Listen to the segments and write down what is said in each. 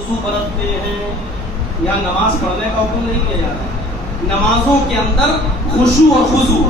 وضو برتتے ہیں. یہاں نماز پڑھنے کا حکم نہیں کیا جا رہا ہے. نمازوں کے اندر خشوع اور خضوع.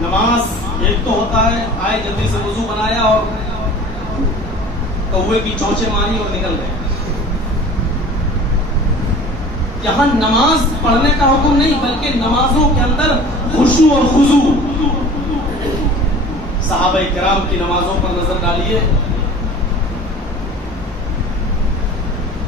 نماز ایک تو ہوتا ہے آئے جلدی سے وضو بنایا اور کوے کی چونچے ماری اور نکل گئے. یہاں نماز پڑھنے کا حکم نہیں بلکہ نمازوں کے اندر خشوع اور خضوع. صحابہ کرام کی نمازوں پر نظر ڈالیے.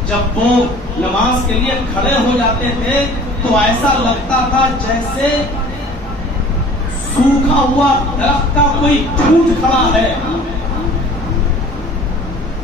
جب وہ نماز کے لیے کھڑے ہو جاتے تھے تو ایسا لگتا تھا جیسے سوکھا ہوا درخت کا کوئی ٹھوٹ کھڑا ہے.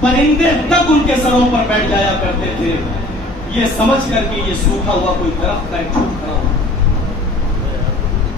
پرندے تک ان کے سروں پر بیٹھ جایا کرتے تھے یہ سمجھ کر کے یہ سوکھا ہوا کوئی درخت کا ایک ٹھوٹ کھڑا ہوا.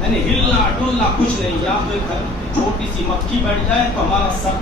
یعنی ہلنا ڈولنا کچھ نہیں. یہاں تو ایک چھوٹی سی مکھی بیٹھ جائے تو ہمارا سر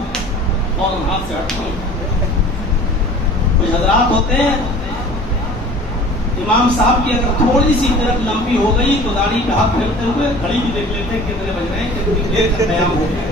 اور ہاتھ سے ہٹتا. کچھ حضرات ہوتے ہیں امام صاحب کی اگر تھوڑی سی طرف لمبی ہو گئی تو داڑھی پہ ہاتھ پھیرتے ہوئے گھڑی بھی دیکھ لیتے ہیں کتنے بج رہے ہیں کتنی دیر کا قیام ہو گیا.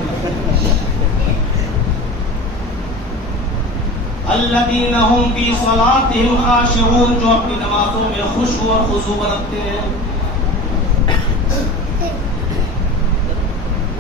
الذین هم فی صلاتهم خاشعون جو اپنی نمازوں میں خشوع اور خضوع برتتے ہیں.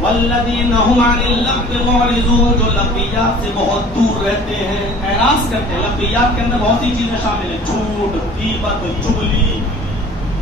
والذین هم عن اللغو معرضون جو لغویات سے بہت دور رہتے ہیں اعراض کرتے ہیں. لغویات کے اندر بہت سی چیزیں شامل ہیں. جھوٹ، غیبت، چغلی،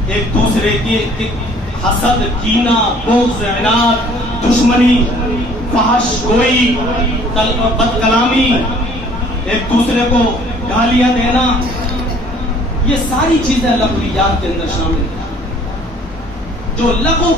ایک دوسرے کے حسد، کینہ، بغض، عناد، دشمنی، فحش گوئی، بد کلامی، ایک دوسرے کو گالیاں دینا. یہ ساری چیزیں لغویات کے اندر شامل ہیں. جو لغو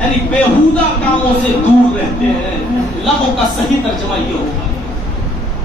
یعنی بیہودہ کاموں سے دور رہتے ہیں. لغو کا صحیح ترجمہ یہ ہوگا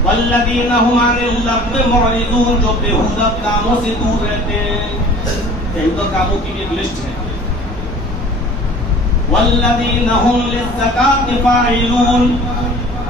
والذین هم عن اللغو معرضون جو بیہودہ کاموں سے دور رہتے ہیں. بیہودہ کاموں کی ایک لسٹ ہے. والذین هم للزکاۃ فاعلون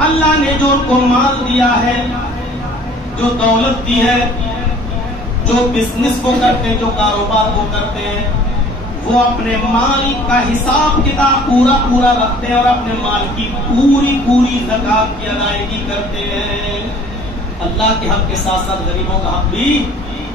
اللہ نے جو ان کو مال دیا ہے، جو دولت دی ہے، جو بزنس کو کرتے ہیں، جو کاروبار کو کرتے ہیں، وہ اپنے مال کا حساب کتاب پورا رکھتے ہیں اور اپنے مال کی پوری زکات کی ادائیگی کرتے ہیں. اللہ کے حق کے ساتھ ساتھ غریبوں کا حق بھی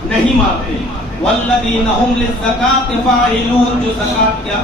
نہیں مارتے. والذین هم للزکاۃ فاعلون جو زکات کے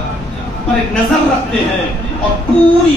پر ایک نظر رکھتے ہیں اور پوری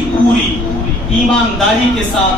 ایمانداری کے ساتھ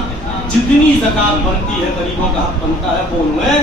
جتنی زکات بنتی ہے غریبوں کا حق بنتا ہے وہ ان میں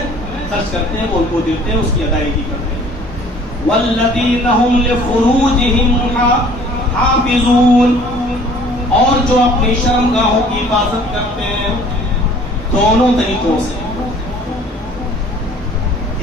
خرچ کرتے ہیں، وہ ان کو دیتے ہیں، اس کی ادائیگی کرتے ہیں. والذین هم لفروجهم حافظون اور جو اپنی شرمگاہوں کی حفاظت کرتے ہیں دونوں طریقوں سے.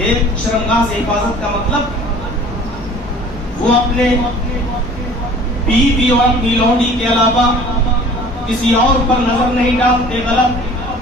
ایک شرمگاہ سے حفاظت کا مطلب وہ اپنے بیوی اور اپنی لونڈی کے علاوہ کسی اور پر نظر نہیں ڈالتے غلط.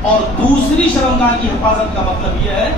اور دوسری شرمگاہ کی حفاظت کا مطلب یہ ہے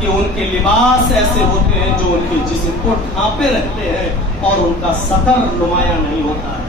کہ ان کے لباس ایسے ہوتے ہیں جو ان کے جسم کو ڈھانپے رہتے ہیں اور ان کا سطر نمایاں نہیں ہوتا ہے.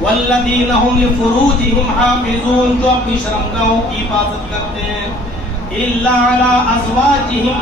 والذین هم لفروجهم حافظون جو اپنی شرمگاہوں کی حفاظت کرتے ہیں. الا علی ازواجهم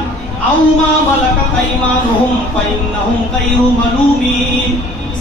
او ما ملکت ایمانهم فانهم غیر ملومین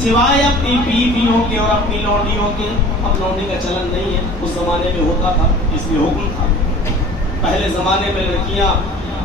سوائے اپنی بیویوں کے اور اپنی لونڈیوں کے. اب لونڈی کا چلن نہیں ہے، اس زمانے میں ہوتا تھا اس لیے حکم تھا. پہلے زمانے میں لڑکیاں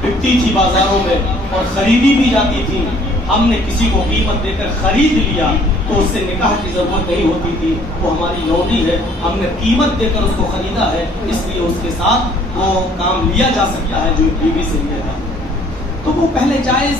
بکتی تھی بازاروں میں اور خریدی بھی جاتی تھی. ہم نے کسی کو قیمت دے کر خرید لیا تو اس سے نکاح کی ضرورت نہیں ہوتی تھی. وہ ہماری لونڈی ہے، ہم نے قیمت دے کر اس کو خریدا ہے، اس لیے اس کے ساتھ وہ کام لیا جا سکتا ہے جو بیوی سے لیا جاتا ہے. تو وہ پہلے جائز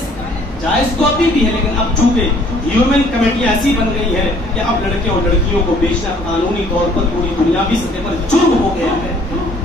تو ابھی بھی ہے، لیکن اب چونکہ ہیومن کمیٹیاں ایسی بن گئی ہے کہ اب لڑکے اور لڑکیوں کو بیچنا قانونی طور پر پوری دنیاوی سطح پر جرم ہو گیا ہے.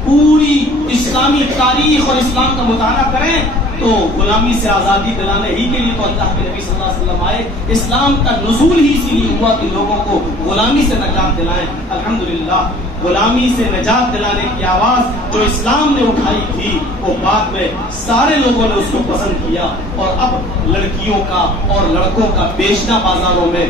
پوری اسلامی تاریخ اور اسلام کا مطالعہ کریں تو غلامی سے آزادی دلانے ہی کے لیے تو اللہ کے نبی صلی اللہ علیہ وسلم آئے. اسلام کا نزول ہی اسی لیے ہوا کہ لوگوں کو غلامی سے نجات دلائیں. الحمدللہ غلامی سے نجات دلانے کی آواز جو اسلام نے اٹھائی تھی وہ بعد میں سارے لوگوں نے اس کو پسند کیا اور اب لڑکیوں کا اور لڑکوں کا بیچنا بازاروں میں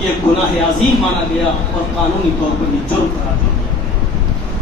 یہ گناہ عظیم مانا گیا اور قانونی طور پر یہ جرم قرار دیا.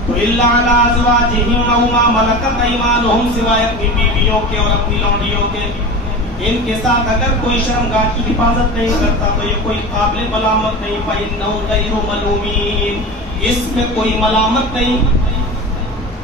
تو الا علی ازواجہم او ما ملکت ایمانہم سوائے اپنی بیویوں کے اور اپنی لونڈیوں کے. ان کے ساتھ اگر کوئی شرمگاہ کی حفاظت نہیں کرتا تو یہ کوئی قابل ملامت نہیں. فإنہم غیر ملومین اس میں کوئی ملامت نہیں.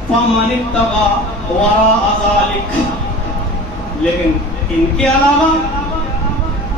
فمن ابتغى وراء ذلك، لیکن ان کے علاوہ،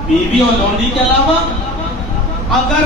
بیوی اور لونڈی کے علاوہ اگر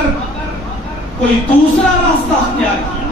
کوئی دوسرا راستہ اختیار کیا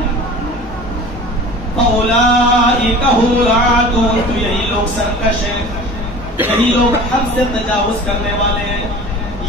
فَأُولَٰئِكَ هُمُ الْعَادُونَ، تو یہی لوگ سرکش ہیں، یہی لوگ حد سے تجاوز کرنے والے ہیں،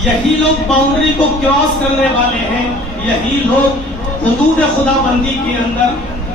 یہی لوگ باؤنڈری کو کراس کرنے والے ہیں، یہی لوگ حدود خدا بندی کے اندر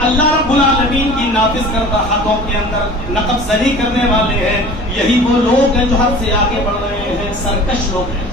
اللہ رب العالمین کی نافذ کردہ حقوں کے اندر نقب زنی کرنے والے ہیں، یہی وہ لوگ ہیں جو حد سے آگے بڑھ رہے ہیں، سرکش لوگ ہیں۔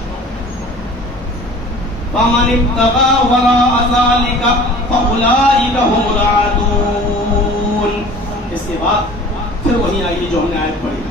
فَمَنِ ابْتَغَىٰ وَرَاءَ ذَٰلِكَ فَأُولَٰئِكَ هُمُ الْعَادُونَ۔ اس کے بعد پھر وہی آئیے جو ہم نے آیت پڑھی،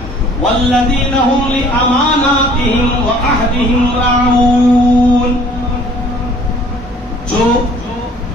وَالَّذِينَ هُمْ لِأَمَانَاتِهِمْ وَعَهْدِهِمْ رَاعُونَ، جو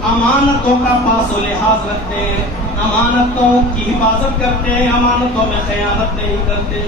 امانتوں کا پاس و لحاظ رکھتے ہیں، امانتوں کی حفاظت کرتے ہیں، امانتوں میں خیانت نہیں کرتے،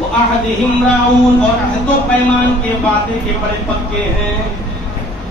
وَعَهْدِهِمْ رَاعُونَ، اور عہد و پیمان کے وعدے کے بڑے پکے ہیں،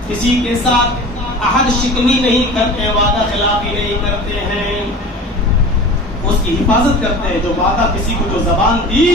کسی کے ساتھ عہد شکنی نہیں کرتے، وعدہ خلافی نہیں کرتے ہیں، اس کی حفاظت کرتے ہیں، جو وعدہ کسی کو جو زبان دی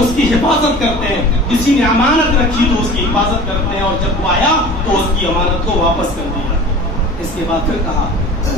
اس کی حفاظت کرتے ہیں، کسی نے امانت رکھی تو اس کی حفاظت کرتے ہیں، اور جب وہ آیا تو اس کی امانت کو واپس کر دیا۔ اس کے بعد پھر کہا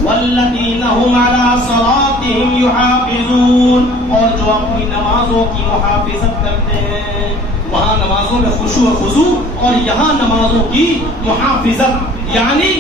وَالَّذِينَ هُمْ عَلَىٰ صَلَاتِهِمْ يُحَافِظُونَ، اور جو اپنی نمازوں کی محافظت کرتے ہیں، وہاں نمازوں میں خشوع و خضوع، اور یہاں نمازوں کی محافظت، یعنی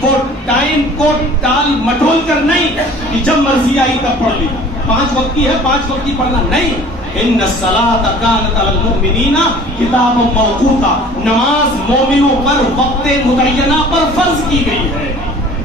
وہ ٹائم کو ٹال مٹول کر نہیں کہ جب مرضی آئی تب پڑھ لی، 5 وقت کی ہے 5 وقت کی پڑھنا نہیں، ان الصلاۃ کانت علی المؤمنین کتابا موقوتا، نماز مومنوں پر وقت متعینہ پر فرض کی گئی ہے،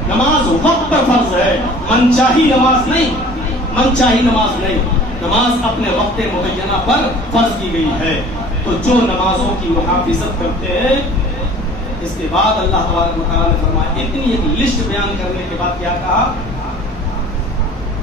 نماز وقت پر فرض ہے، منچاہی نماز نہیں، منچاہی نماز نہیں، نماز اپنے وقت متعینہ پر فرض کی گئی ہے۔ تو جو نمازوں کی محافظت کرتے ہیں، اس کے بعد اللہ تبارک و تعالیٰ نے فرمایا، اتنی ایک لسٹ بیان کرنے کے بعد کیا کہا،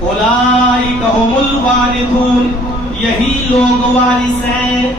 اولئک هم الوارثون، یہی لوگ وارث ہیں،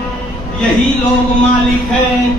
یہی لوگ مالک ہیں،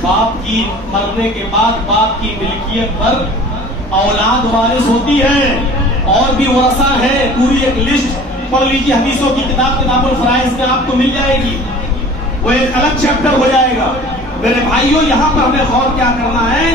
باپ کی مرنے کے بعد باپ کی ملکیت پر اولاد وارث ہوتی ہے، اور بھی ورثہ ہے، پوری ایک لسٹ پڑھ لیجیے، حدیثوں کی کتاب کتاب الفرائض میں آپ کو مل جائے گی، وہ ایک الگ چیپٹر ہو جائے گا۔ میرے بھائیوں یہاں پر ہمیں غور کیا کرنا ہے،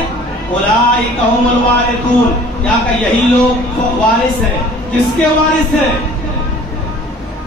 اولئک هم الوارثون، کیا کہ یہی لوگ وارث ہیں، کس کے وارث ہیں،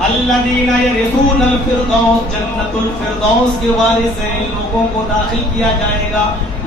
الذین یرثون الفردوس، جنت الفردوس کے وارث ہیں، ان لوگوں کو داخل کیا جائے گا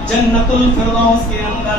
جنت الفردوس کے اندر،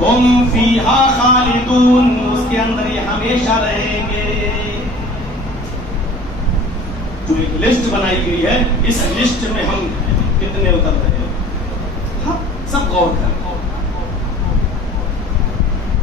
ہم فیہا خالدون، اس کے اندر یہ ہمیشہ رہیں گے۔ جو ایک لسٹ بنائی گئی ہے، اس لسٹ میں ہم کتنے اتر رہے ہیں، ہم سب غور کریں۔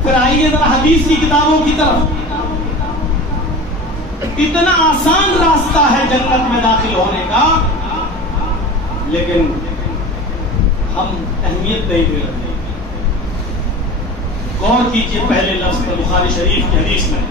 پھر آئیے ذرا حدیث کی کتابوں کی طرف، اتنا آسان راستہ ہے جنت میں داخل ہونے کا، لیکن ہم اہمیت نہیں دے رہے۔ غور کیجیے پہلے لفظ پر، بخاری شریف کی حدیث میں،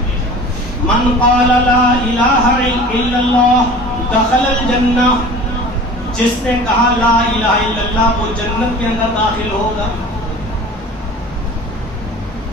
من قال لا الہ الا اللہ دخل الجنہ، جس نے کہا لا الہ الا اللہ وہ جنت کے اندر داخل ہوگا،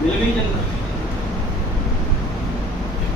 مل گئی جنت،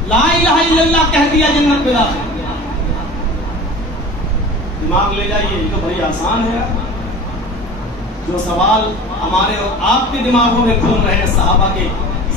لا الہ الا اللہ کہہ دیا جنت میں داخل۔ دماغ لے جائیے، یہ تو بڑی آسان ہے، جو سوال ہمارے اور آپ کے دماغوں میں گھوم رہے ہیں، صحابہ کے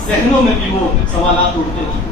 ذہنوں میں بھی وہ سوالات اٹھتے ہیں۔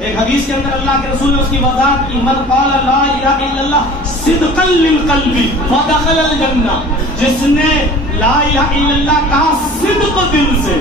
ایک حدیث کے اندر اللہ کے رسول نے اس کی وضاحت کی، من قال لا الہ الا اللہ صدقا للقلب فدخل الجنہ، جس نے لا الہ الا اللہ کہا صدق دل سے،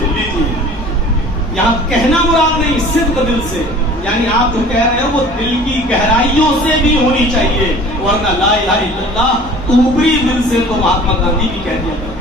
یہاں کہنا مراد نہیں، صدق دل سے، یعنی آپ جو کہہ رہے ہو وہ دل کی گہرائیوں سے بھی ہونی چاہیے، ورنہ لا الہ الا اللہ اوپری دل سے تو مہاتما گاندھی بھی کہہ دیا کرتے ہیں۔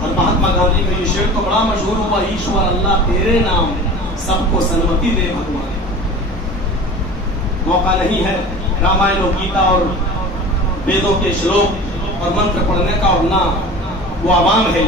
اور مہاتما گاندھی کا یہ شعر تو بڑا مشہور ہوا، ایشور اللہ تیرے نام سب کو سنمتی دے بھگوان۔ موقع نہیں ہے رامائن و گیتا اور ویدوں کے شلوک اور منتر پڑھنے کا، اور نہ وہ عوام ہے۔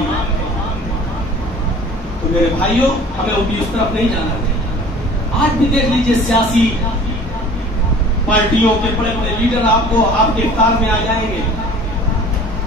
تو میرے بھائیوں ہمیں ابھی اس طرف نہیں جانا ہے۔ آج بھی دیکھ لیجئے سیاسی پارٹیوں کے بڑے بڑے لیڈر آپ کو آپ کے اختیار میں آ جائیں گے،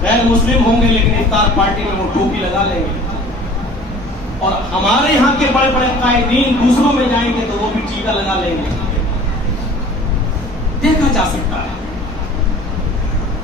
غیر مسلم ہوں گے لیکن افطار پارٹی میں وہ ٹوپی لگا لیں گے، اور ہمارے یہاں کے بڑے بڑے قائدین دوسروں میں جائیں گے تو وہ بھی ٹیکا لگا لیں گے. دیکھا جا سکتا ہے.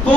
تو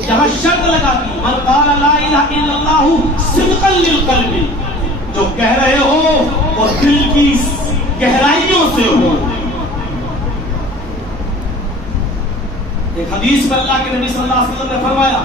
یہاں شرط لگا دی من قال لا الہ الا اللہ صدقا للقلب، جو کہہ رہے ہو وہ دل کی گہرائیوں سے ہو. ایک حدیث میں اللہ کے نبی صلی اللہ علیہ وسلم نے فرمایا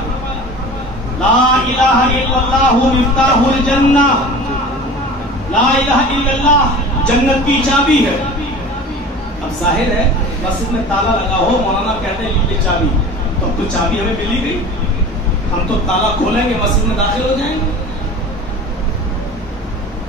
لا الہ الا اللہ مفتاح الجنہ، لا الہ الا اللہ جنت کی چابی ہے. اب ظاہر ہے مسجد میں تالا لگا ہو، مولانا کہتے ہیں یہ چابی، تو اب تو چابی ہمیں ملی گئی، ہم تو تالا کھولیں گے مسجد میں داخل ہو جائیں گے.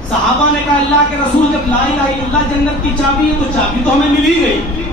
صحابہ نے کہا اللہ کے رسول جب لا الہ الا اللہ جنت کی چابی ہے تو چابی تو ہمیں ملی گئی،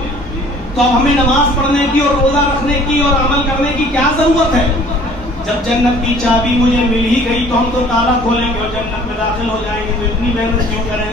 تو اب ہمیں نماز پڑھنے کی اور روزہ رکھنے کی اور عمل کرنے کی کیا ضرورت ہے؟ جب جنت کی چابی مجھے مل ہی گئی تو ہم تو تالا کھولیں گے اور جنت میں داخل ہو جائیں گے، تو اتنی محنت کیوں کریں؟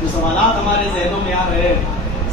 جو سوالات ہمارے ذہنوں میں آ رہے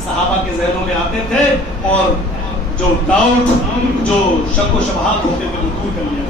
صحابہ کے ذہنوں میں آتے تھے، اور جو ڈاؤٹ، جو شک و شبہات ہوتے تھے وہ دور کر لیا.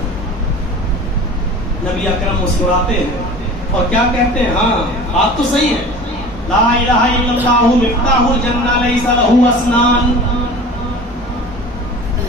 نبی اکرم مسکراتے ہیں اور کیا کہتے ہیں؟ ہاں بات تو صحیح ہے، لا الہ الا اللہ مفتاح الجنہ لیس لہ اسنان،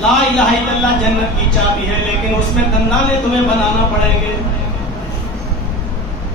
لا الہ الا اللہ جنت کی چابی ہے لیکن اس میں دندانے تمہیں بنانا پڑیں گے،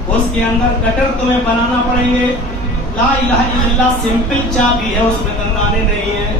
اس کے اندر گٹر تمہیں بنانا پڑیں گے. لا الہ الا اللہ سمپل چابی ہے، اس میں دندانے نہیں ہیں.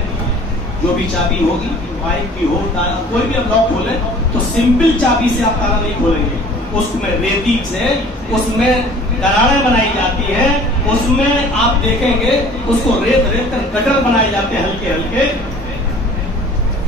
جو بھی چابی ہوگی، بائک کی ہو، تالا کوئی بھی آپ لاک کھولیں تو سمپل چابی سے آپ تالا نہیں کھولیں گے، اس میں ریتی سے اس میں دراڑیں بنائی جاتی ہیں، اس میں آپ دیکھیں گے اس کو ریت ریت کر گٹر بنائے جاتے ہیں ہلکے ہلکے.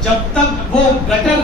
جب تک وہ گٹر،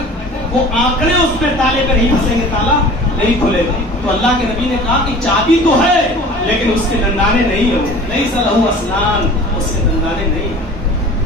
وہ آنکڑے اس پہ تالے پر نہیں پھنسیں گے تالا نہیں کھلے گا. تو اللہ کے نبی نے کہا کہ چابی تو ہے لیکن اس کے دندانے نہیں ہیں، لیس لہ اسنان، اس کے دندانے نہیں ہیں،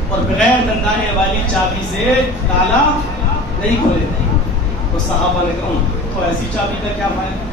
اور بغیر دندانے والی چابی سے تالا نہیں کھلے. تو صحابہ نے کہا تو ایسی چابی کا کیا فائدہ؟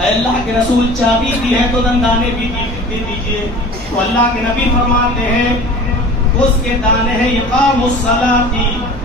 اے اللہ کے رسول چابی دی ہے تو دندانے بھی دے دیجئے. تو اللہ کے نبی فرماتے ہیں اس کے دانے ہیں اقام الصلاۃ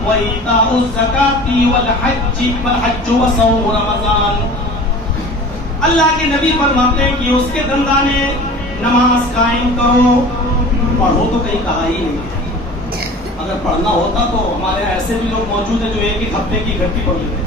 و ایتاء الزکاۃ والحج وصوم رمضان. اللہ کے نبی فرماتے ہیں کہ اس کے دندانے نماز قائم کرو. پڑھو تو کہیں کہا ہی نہیں، اگر پڑھنا ہوتا تو ہمارے ایسے بھی لوگ موجود ہیں جو ایک ایک ہفتے کی گھٹی پڑھ لیتے ہیں،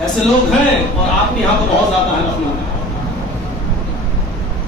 ایسے لوگ ہیں، اور آپ کے یہاں تو بہت زیادہ ہے لکھنؤ میں.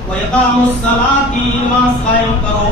وَإِقَامُ الصَّلَاةِ نماز قائم کرو،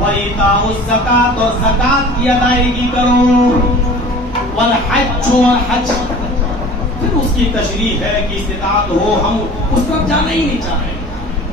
وَإِيتَاءُ الزَّكَاةِ اور زکات کی ادائیگی کرو، وَالْحَجُّ اور حج. پھر اس کی تشریح ہے کہ استطاعت ہو، ہم اس طرف جانا ہی نہیں چاہ رہے.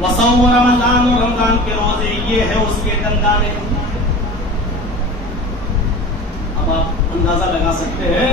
وصوم رمضان اور رمضان کے روزے، یہ ہے اس کے دندانے. اب آپ اندازہ لگا سکتے ہیں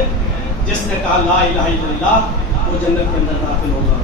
جس نے کہا لا الہ الا اللہ وہ جنت کے اندر داخل ہوگا.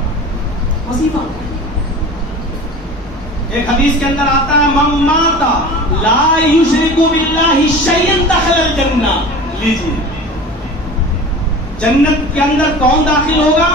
وظیفہ ایک حدیث کے اندر آتا ہے من مات لا یشرک باللہ شیئا دخل الجنہ. لیجیے جنت کے اندر کون داخل ہوگا؟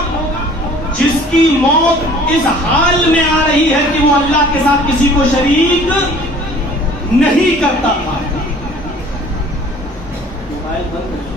جس کی موت اس حال میں آ رہی ہے کہ وہ اللہ کے ساتھ کسی کو شریک نہیں کرتا تھا. موبائل بند ہے.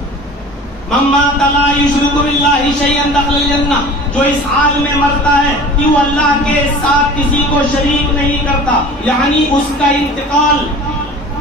من مات لا یشرک باللہ شیئا دخل الجنہ، جو اس حال میں مرتا ہے کہ وہ اللہ کے ساتھ کسی کو شریک نہیں کرتا، یعنی اس کا انتقال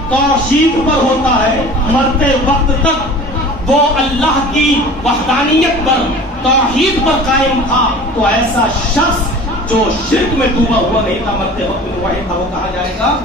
توحید پر ہوتا ہے، مرتے وقت تک وہ اللہ کی وحدانیت پر، توحید پر قائم تھا. تو ایسا شخص جو شرک میں ڈوبا ہوا نہیں تھا، مرتے وقت میں وحید تھا، وہ کہا جائے گا.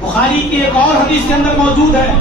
بخاری کی ایک اور حدیث کے اندر موجود ہے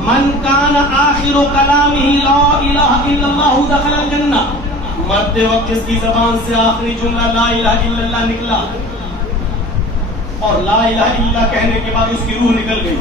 من کان آخر کلامہ لا الہ الا اللہ دخل الجنہ. مرتے وقت جس کی زبان سے آخری جملہ لا الہ الا اللہ نکلا اور لا الہ الا اللہ کہنے کے بعد اس کی روح نکل گئی،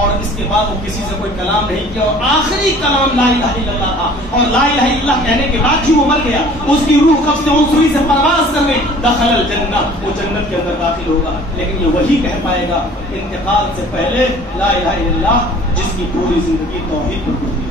اور اس کے بعد وہ کسی سے کوئی کلام نہیں کیا، اور آخری کلام لا الہ الا اللہ تھا، اور لا الہ الا اللہ کہنے کے بعد ہی وہ مر گیا، اس کی روح کب سے انسوئی سے پرواز کر گئی، دخل الجنہ، وہ جنت کے اندر داخل ہوگا. لیکن یہ وہی کہہ پائے گا انتقال سے پہلے لا الہ الا اللہ جس کی پوری زندگی توحید پر گزری.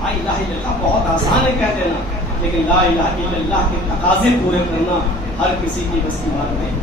لا الہ الا اللہ بہت آسان ہے کہہ دینا، لیکن لا الہ الا اللہ کے تقاضے پورے کرنا ہر کسی کی بس کی بات نہیں.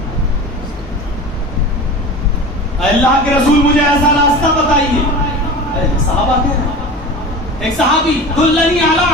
اللہ کے رسول مجھے ایسا راستہ بتائیے. صحابہ کہہ رہے ہیں, ایک صحابی دلنی علی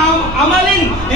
عمل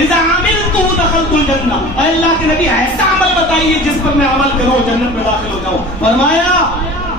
اذا عملت دخلت الجنہ, اے اللہ کے نبی ایسا عمل بتائیے جس پر میں عمل کروں جنت میں داخل ہو جاؤں. فرمایا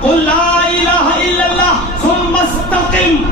قل لا الہ الا اللہ ثم استقم,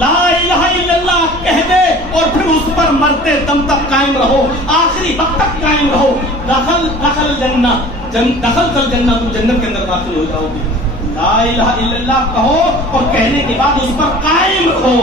لا الہ الا اللہ کہہ دے اور پھر اس پر مرتے دم تک قائم رہو, آخری وقت تک قائم رہو. دخل جنہ, دخلت الجنہ, تم جنت کے اندر داخل ہو جاؤ گے. لا الہ الا اللہ کہو اور کہنے کے بعد اس پر قائم رہو.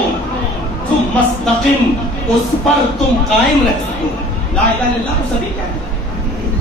تم مستقم, اس پر تم قائم رہ سکو. لا الہ الا اللہ کو سبھی کہتے ہیں,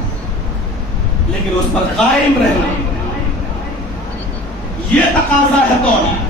لیکن اس پر قائم رہنا یہ تقاضا ہے توحید.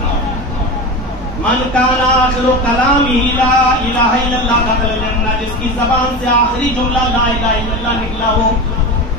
من کان آخر کلامی لا الہ الا اللہ دخل الجنہ, جس کی زبان سے آخری جملہ لا الہ الا اللہ نکلا ہو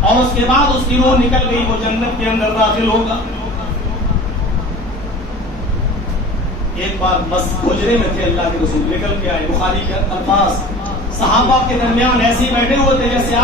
اور اس کے بعد اس کی روح نکل گئی, وہ جنت کے اندر داخل ہوگا. ایک بار بس حجرے میں تھے اللہ کے رسول, نکل کے آئے. بخاری کے الفاظ, صحابہ کے درمیان ایسے ہی بیٹھے ہوئے تھے جیسے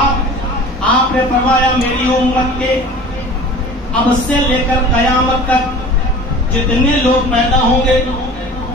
آپ نے فرمایا میری امت کے اب سے لے کر قیامت تک جتنے لوگ پیدا ہوں گے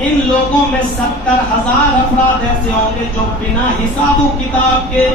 ان لوگوں میں 70,000 افراد ایسے ہوں گے جو بنا حساب و کتاب کے,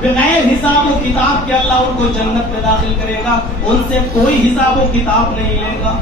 بغیر حساب و کتاب کے اللہ ان کو جنت میں داخل کرے گا, ان سے کوئی حساب و کتاب نہیں لے گا.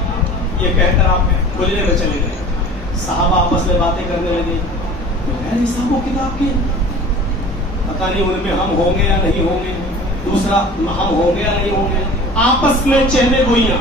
یہ کہہ کر آپ حجرے میں چلے گئے. صحابہ آپس میں باتیں کرنے لگے, بغیر حساب و کتاب کے, پتہ نہیں ان میں ہم ہوں گے یا نہیں ہوں گے, دوسرا ہم ہوں گے یا نہیں ہوں گے. آپس میں چہرے گوئیاں,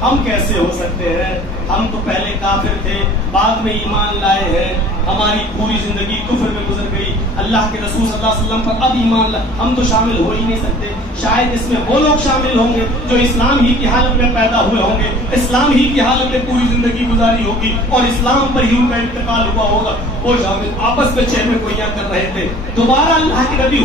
ہم کیسے ہو سکتے ہیں, ہم تو پہلے کافر تھے بعد میں ایمان لائے ہیں, ہماری پوری زندگی کفر میں گزر گئی, اللہ کے رسول صلی اللہ علیہ وسلم پر اب ایمان لائے, ہم تو شامل ہو ہی نہیں سکتے. شاید اس میں وہ لوگ شامل ہوں گے جو اسلام ہی کی حالت میں پیدا ہوئے ہوں گے, اسلام ہی کی حالت میں پوری زندگی گزاری ہوگی اور اسلام پر ہی ان کا انتقال ہوا ہوگا, وہ شامل. آپس میں چہرے گوئیاں کر رہے تھے. دوبارہ اللہ کے نبی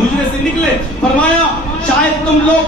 حجرے سے نکلے, فرمایا شاید تم لوگ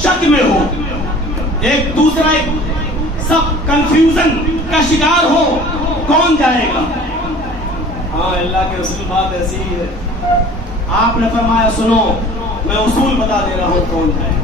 شک میں ہو, ایک دوسرا ایک سب کنفیوژن کا شکار ہو, کون جائے گا. ہاں اللہ کے رسول بات ایسی ہی ہے. آپ نے فرمایا سنو میں اصول بتا دے رہا ہوں کون جائے گا.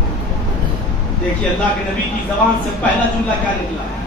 دیکھیے اللہ کے نبی کی زبان سے پہلا جملہ کیا نکلا ہے,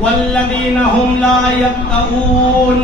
والذین هم لا یتقون,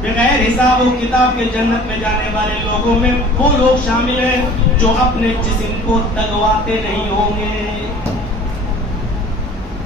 بغیر حساب و کتاب کے جنت میں جانے والے لوگوں میں وہ لوگ شامل ہیں جو اپنے جسم کو دگواتے نہیں ہوں گے.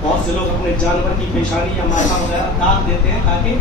بہت سے لوگ اپنے جانور کی پیشانی یا ماتھا وغیرہ داغ دیتے ہیں تاکہ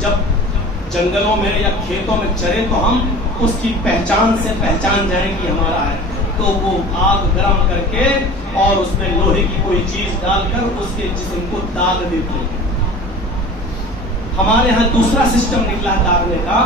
جب جنگلوں میں یا کھیتوں میں چرے تو ہم اس کی پہچان سے پہچان جائیں کہ ہمارا ہے, تو وہ آگ گرم کر کے اور اس میں لوہے کی کوئی چیز ڈال کر اس کے جسم کو داغ دیتے ہیں. ہمارے ہاں دوسرا سسٹم نکلا داغنے کا,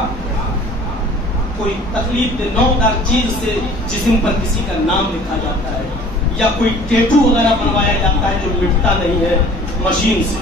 کوئی تکلیف دہ نوکدار چیز سے جسم پر کسی کا نام لکھا جاتا ہے یا کوئی ٹیٹو وغیرہ بنوایا جاتا ہے جو مٹتا نہیں ہے مشین سے.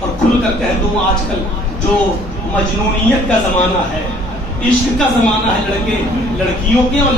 اور کھل کر کہہ دوں آج کل جو مجنونیت کا زمانہ ہے, عشق کا زمانہ ہے, لڑکے لڑکیوں کے اور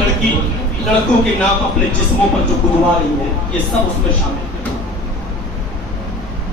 لڑکوں کے نام اپنے جسموں پر جو گدوا رہی ہیں, یہ سب اس میں شامل ہے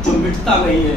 جو مٹتا نہیں ہے.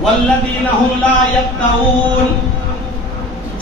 والذین هم لا یقطعون,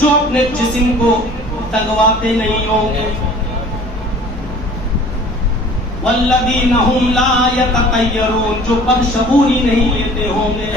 جو اپنے جسم کو دگواتے نہیں ہوں گے. والذین هم لا یتطیرون, جو بدشگونی نہیں لیتے ہوں گے.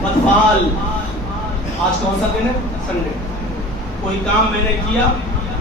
بدفعال, آج کون سا دن ہے, سنڈے, کوئی کام میں نے کیا,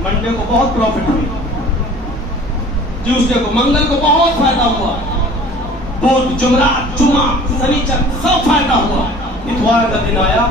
منڈے کو بہت پروفٹ ہوئی, ٹیوزڈے کو منگل کو بہت فائدہ ہوا, بدھ جمعرات جمعہ سنیچر سب فائدہ ہوا, اتوار کا دن آیا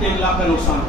1 لاکھ کا نقصان.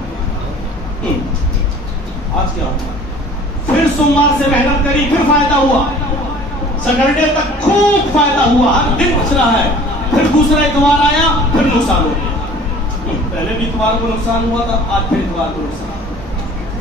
آج کیا ہوگا, پھر سوموار سے محنت کری پھر فائدہ ہوا, سیٹرڈے تک خوب فائدہ ہوا, ہر دن بچ رہا ہے, پھر دوسرا اتوار آیا پھر نقصان ہو گیا. پہلے بھی اتوار کو نقصان ہوا تھا, آج پھر اتوار کو نقصان.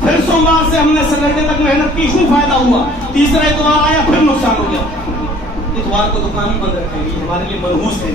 پھر سوموار سے ہم نے سیٹرڈے تک محنت کی, خوب فائدہ ہوا, تیسرا اتوار آیا پھر نقصان ہو گیا. اتوار کو دکان ہی بند رکھیں گے, ہمارے لیے منحوس ہے,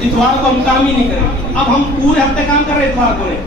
اتوار کو ہم کام ہی نہیں کریں گے. اب ہم پورے ہفتے کام کر رہے اتوار کو نہیں,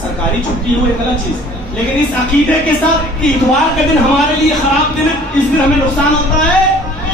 سرکاری چھٹی ہو ایک الگ چیز, لیکن اس عقیدے کے ساتھ کہ اتوار کا دن ہمارے لیے خراب دن ہے, اس دن ہمیں نقصان ہوتا ہے,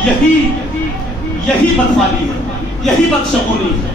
یہی بدفعالی ہے, یہی بدشگونی ہے.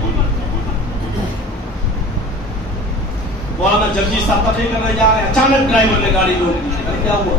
مولانا جگجیت صاحب تقریر کرنے جا رہے ہیں، اچانک ڈرائیور نے گاڑی روک دی. ارے کیا ہوا؟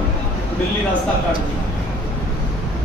بلی راستہ کاٹ دی.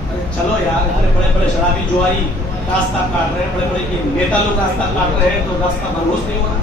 ارے چلو یار، اتنے بڑے بڑے شرابی جواری راستہ کاٹ رہے ہیں، بڑے بڑے نیتا لوگ راستہ کاٹ رہے ہیں، تو راستہ بروز نہیں ہو رہا.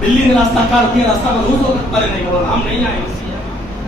بلی نے راستہ کاٹ دیا، راستہ بروز ہو رہا. ارے نہیں مولانا، ہم نہیں آئیں گے.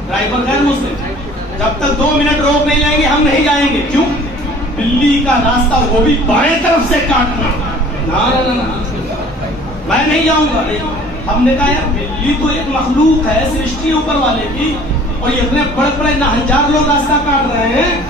ڈرائیور غیر مسلم، جب تک 2 منٹ روک نہیں لیں گے ہم نہیں جائیں گے. کیوں؟ بلی کا راستہ وہ بھی بائیں طرف سے کاٹنا. نہ میں نہیں جاؤں گا. ہم نے کہا یار بلی تو ایک مخلوق ہے سرشٹی اوپر والے کی، اور یہ اتنے بڑے بڑے ہزار لوگ راستہ کاٹ رہے ہیں.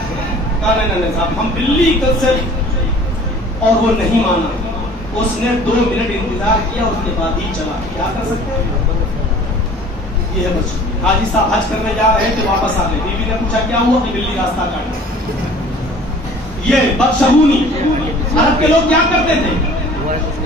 کہا نہیں صاحب ہم بلی سے، اور وہ نہیں مانا. اس نے 2 منٹ انتظار کیا، اس کے بعد ہی چلا. کیا کر سکتے ہیں؟ یہ ہے بچہ. حاجی صاحب حج کرنے جا رہے تھے، واپس آ گئے. بیوی نے پوچھا کیا ہوا؟ کہ بلی راستہ کاٹ. یہ بدشگونی. عرب کے لوگ کیا کرتے تھے؟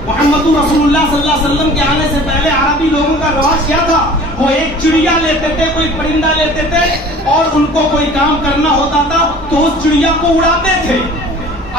محمد رسول اللہ صلی اللہ علیہ وسلم کے آنے سے پہلے عربی لوگوں کا رواج کیا تھا؟ وہ ایک چڑیا لیتے تھے، کوئی پرندہ لیتے تھے، اور ان کو کوئی کام کرنا ہوتا تھا تو اس چڑیا کو اڑاتے تھے.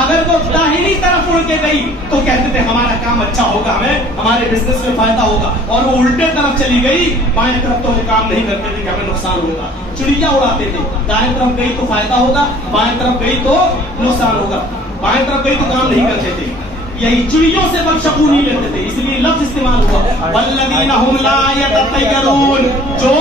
اگر وہ داہنی طرف اڑ کے گئی تو کہتے تھے ہمارا کام اچھا ہوگا، ہمیں ہمارے بزنس میں فائدہ ہوگا. اور وہ الٹے طرف چلی گئی بائیں طرف تو وہ کام نہیں کرتے تھے کہ ہمیں نقصان ہوگا. چڑیا اڑاتے تھے، دائیں طرف گئی تو فائدہ ہوگا، بائیں طرف گئی تو نقصان ہوگا. بائیں طرف گئی تو کام نہیں کرتے تھے. یہی چڑیوں سے بدشگونی لیتے تھے، اس لیے لفظ استعمال ہوا والذین هم لا یتطیرون، جو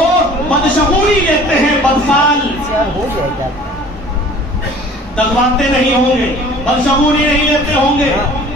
بدشگونی لیتے ہیں، بدفعل، دغواتے نہیں ہوں گے، بدشگونی نہیں لیتے ہوں گے.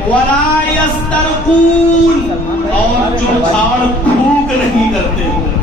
ولا یسترقون، اور جو جھاڑ پھونک نہیں کرتے ہوں گے.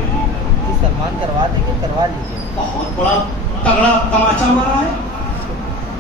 سلمان کروا دیں گے، کروا لیجیے. بہت بڑا تگڑا تماچا مارا ہے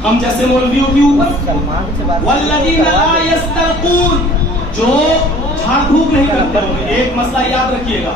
ہم جیسے مولویوں کے اوپر. والذین لا یسترقون، جو جھاڑ پھونک نہیں کرتے ہوں گے. ایک مسئلہ یاد رکھیے گا،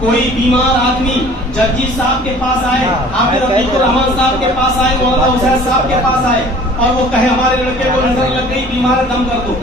کوئی بیمار آدمی جگجیت صاحب کے پاس آئے، عامر عبد الرحمان صاحب کے پاس آئے، مولانا حسین صاحب کے پاس آئے، اور وہ کہے ہمارے لڑکے کو نظر لگ گئی، بیمار دم کر دو.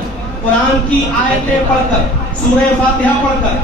قرآن کی آیتیں پڑھ کر، سورہ فاتحہ پڑھ کر،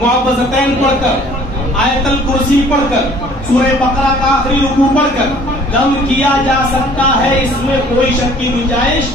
معوذتین پڑھ کر، آیت الکرسی پڑھ کر، سورہ بقرہ کا آخری رکوع پڑھ کر دم کیا جا سکتا ہے. اس میں کوئی شک کی گنجائش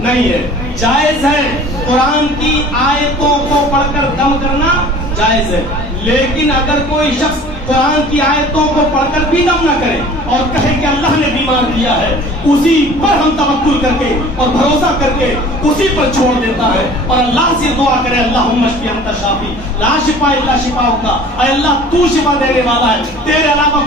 نہیں ہے، جائز ہے. قرآن کی آیتوں کو پڑھ کر دم کرنا جائز ہے. لیکن اگر کوئی شخص قرآن کی آیتوں کو پڑھ کر بھی دم نہ کرے اور کہے کہ اللہ نے بیمار دیا ہے، اسی پر ہم توکل کر کے اور بھروسہ کر کے اسی پر چھوڑ دیتا ہے، اور اللہ سے دعا کرے اللہم اشفی انت شافی لا شفاء الا شفاؤک، اے اللہ تو شفا دینے والا ہے، تیرے علاوہ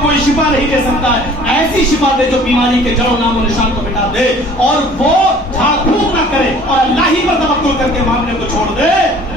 کوئی شفا نہیں دے سکتا ہے. ایسی شفا دے جو بیماری کے جڑ و نام و نشان کو مٹا دے، اور وہ جھاڑ پھونک نہ کرے اور اللہ ہی پر توکل کر کے معاملے کو چھوڑ دے،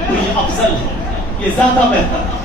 تو یہ افضل ہے، یہ زیادہ بہتر ہے.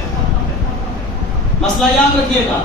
مسئلہ یاد رکھیے گا،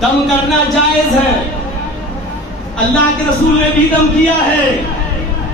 دم کرنا جائز ہے. اللہ کے رسول نے بھی دم کیا ہے،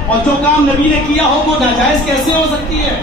اور جو کام نبی نے کیا ہو وہ ناجائز کیسے ہو سکتی ہے؟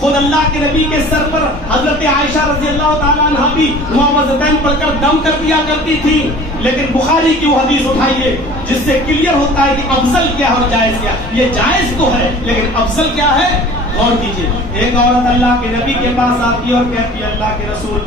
خود اللہ کے نبی کے سر پر حضرت عائشہ رضی اللہ تعالیٰ عنہ بھی معوذتین پڑھ کر دم کر دیا کرتی تھی. لیکن بخاری کی وہ حدیث اٹھائیے جس سے کلیئر ہوتا ہے کہ افضل کیا اور جائز کیا. یہ جائز تو ہے لیکن افضل کیا ہے؟ غور کیجیے. ایک عورت اللہ کے نبی کے پاس آتی ہے اور کہتی ہے اللہ کے رسول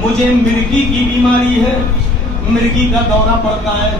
مجھے مرگی کی بیماری ہے، مرگی کا دورہ پڑتا ہے،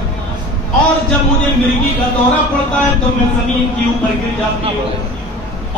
اور جب مجھے مرگی کا دورہ پڑتا ہے تو میں زمین کے اوپر گر جاتی ہوں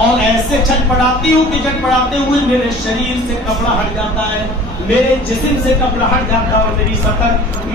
اور ایسے چھٹ پڑاتی ہوں کہ چھٹ پڑاتے ہوئے میرے شریر سے کپڑا ہٹ جاتا ہے، میرے جسم سے کپڑا ہٹ جاتا ہے، اور میری سطر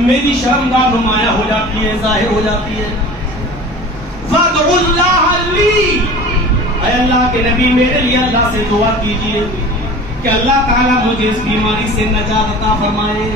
میری شرمگاہ نمایاں ہو جاتی ہے، ظاہر ہو جاتی ہے. فَادْعُوا اللَّهَ لِي، اے اللہ کے نبی میرے لیے اللہ سے دعا کیجئے کہ اللہ تعالیٰ مجھے اس بیماری سے نجات عطا فرمائے.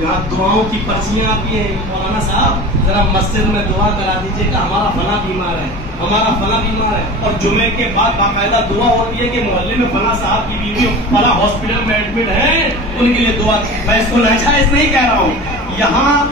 یہاں دعاؤں کی پرچیاں آتی ہیں، مولانا صاحب ذرا مسجد میں دعا کرا دیجئے کہ ہمارا فلاں بیمار ہے، ہمارا فلاں بیمار ہے. اور جمعے کے بعد باقاعدہ دعا ہوتی ہے کہ محلے میں فلاں صاحب کی بیوی فلاں ہاسپٹل میں ایڈمٹ ہے، ان کے لیے دعا. میں اس کو ناجائز نہیں کہہ رہا ہوں. یہاں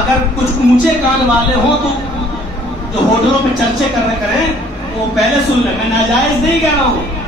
اگر کچھ اونچے کان والے ہوں تو جو ہوٹلوں پہ چرچے کریں وہ پہلے سن لیں. میں ناجائز نہیں کہہ رہا ہوں،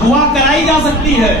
دعا کرائی جا سکتی ہے.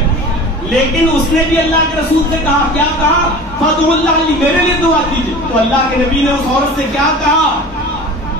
لیکن اس نے بھی اللہ کے رسول سے کہا، کیا کہا؟ فَادْعُوا اللَّهَ لِي، میرے لیے دعا کیجیے. تو اللہ کے نبی نے اس عورت سے کیا کہا؟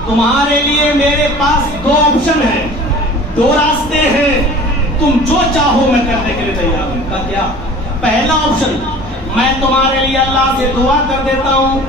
تمہارے لیے میرے پاس 2 آپشن ہیں، 2 راستے ہیں، تم جو چاہو میں کرنے کے لیے تیار ہوں. کا کیا؟ پہلا آپشن، میں تمہارے لیے اللہ سے دعا کر دیتا ہوں،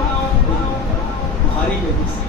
بخاری کے حدیث،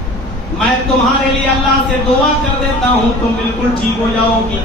میں تمہارے لیے اللہ سے دعا کر دیتا ہوں تم بالکل ٹھیک ہو جاؤ گی.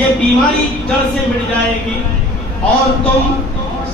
یہ بیماری جڑ سے مٹ جائے گی اور تم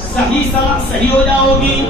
صحیح ہو جاؤ گی،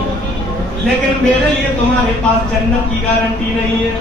لیکن میرے لیے تمہارے پاس جنت کی گارنٹی نہیں ہے۔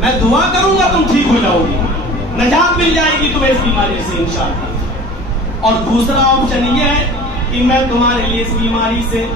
میں دعا کروں گا تم ٹھیک ہو جاؤ گی، نجات مل جائے گی تمہیں اس بیماری سے انشاءاللہ۔ اور دوسرا آپشن یہ ہے کہ میں تمہارے لیے اس بیماری سے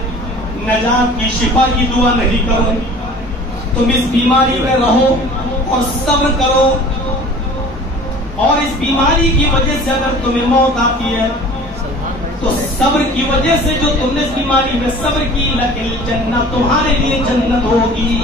نجات کی شفا کی دعا نہیں کروں، تم اس بیماری میں رہو اور صبر کرو، اور اس بیماری کی وجہ سے اگر تمہیں موت آتی ہے تو صبر کی وجہ سے جو تم نے اس بیماری میں صبر کی لکل جنت، تمہارے لیے جنت ہوگی۔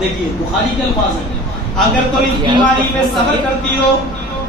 دیکھیے بخاری کے الفاظ ہیں، اگر تم اس بیماری میں صبر کرتی ہو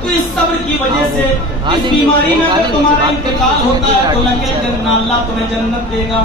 تو اس صبر کی وجہ سے اس بیماری میں اگر تمہارا انتقال ہوتا ہے تو لکل جنت، اللہ تمہیں جنت دے گا۔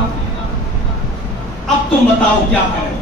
اب تم بتاؤ کیا کریں؟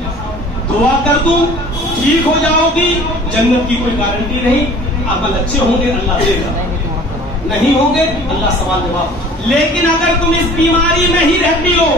دعا کر دوں ٹھیک ہو جاؤ گی، جنت کی کوئی گارنٹی نہیں، عمل اچھے ہوں گے اللہ دے گا، نہیں ہوں گے اللہ سوال جواب۔ لیکن اگر تم اس بیماری میں ہی رہتی ہو،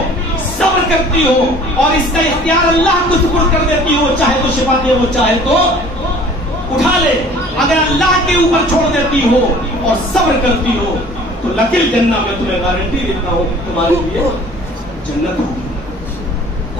صبر کرتی ہو اور اس کا اختیار اللہ کو سپرد کر دیتی ہو، چاہے تو شفا دے، وہ چاہے تو اٹھا لے، اگر اللہ کے اوپر چھوڑ دیتی ہو اور صبر کرتی ہو تو لکل جنت میں تمہیں گارنٹی دیتا ہوں تمہارے لیے جنت ہوگی۔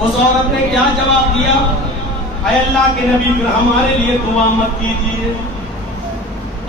اس عورت نے کیا جواب دیا؟ اے اللہ کے نبی پھر ہمارے لیے دعا مت کیجیے،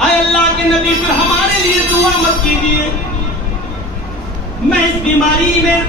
اے اللہ کے نبی پھر ہمارے لیے دعا مت کیجیے، میں اس بیماری میں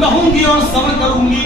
رہوں گی اور صبر کروں گی،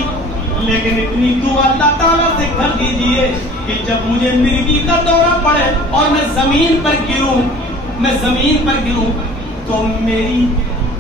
لیکن اتنی دعا اللہ تعالیٰ سے کر دیجیے کہ جب مجھے مرگی کا دورہ پڑے اور میں زمین پر گروں تو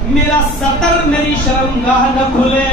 میرا سطر، میری شرمگاہ نہ کھلے،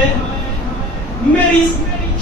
میری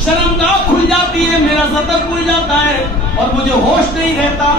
شرمگاہ کھل جاتی ہے، میرا سطر کھل جاتا ہے اور مجھے ہوش نہیں رہتا،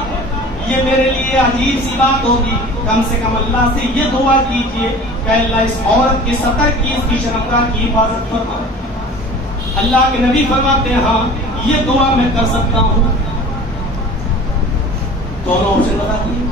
یہ میرے لیے عجیب سی بات ہوگی۔ کم سے کم اللہ سے یہ دعا کیجئے کہ اللہ اس عورت کے سطر کی، اس کی شرمگاہ کی حفاظت فرما۔ اللہ کے نبی فرماتے ہیں ہاں یہ دعا میں کر سکتا ہوں۔ دونوں آپشن بتا دیے۔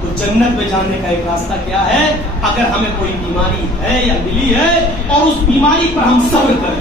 تو جنت میں جانے کا ایک راستہ کیا ہے؟ اگر ہمیں کوئی بیماری ہے یا ملی ہے اور اس بیماری پر ہم صبر کریں،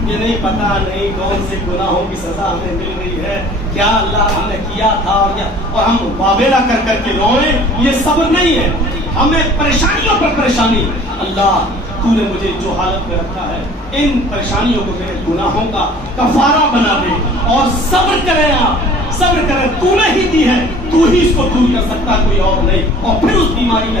یہ نہیں پتا نہیں کون سے گناہوں کی سزا ہمیں مل رہی ہے، کیا اللہ ہم نے کیا تھا اور ہم واویلا کر کر کے روئیں، یہ صبر نہیں ہے۔ ہمیں پریشانیوں پر پریشانی، اللہ تو نے مجھے جو حالت میں رکھا ہے ان پریشانیوں کو میرے گناہوں کا کفارہ بنا دے، اور صبر کریں، آپ صبر کریں، تو نے ہی دی ہے، تو ہی اس کو دور کر سکتا، کوئی اور نہیں۔ اور پھر اس بیماری میں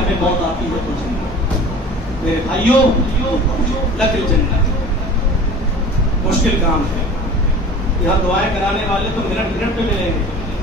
ہمیں موت آتی ہے تو جنت۔ میرے بھائیوں، لکل جنت مشکل کام ہے، یہاں دعائیں کرانے والے تو منٹ پہ ملیں گے،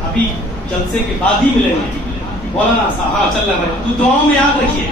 ابھی جلسے کے بعد ہی ملیں گے۔ مولانا صاحب ہاں چل رہا ہے، تو دعاؤں میں یاد رکھیے،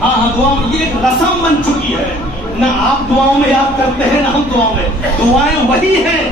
ہاں دعاؤں میں، یہ ایک رسم بن چکی ہے، نہ آپ دعاؤں میں یاد کرتے ہیں نہ ہم دعاؤں میں، دعائیں وہی ہیں۔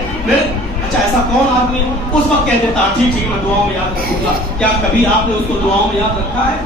اچھا ایسا کون آدمی اس وقت کہہ دیتا ٹھیک میں دعاؤں میں یاد رکھوں گا؟ کیا کبھی آپ نے اس کو دعاؤں میں یاد رکھا ہے؟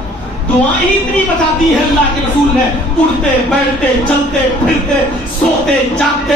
دعائیں ہی اتنی بتاتی ہے اللہ کے رسول نے، اٹھتے بیٹھتے چلتے پھرتے سوتے جاگتے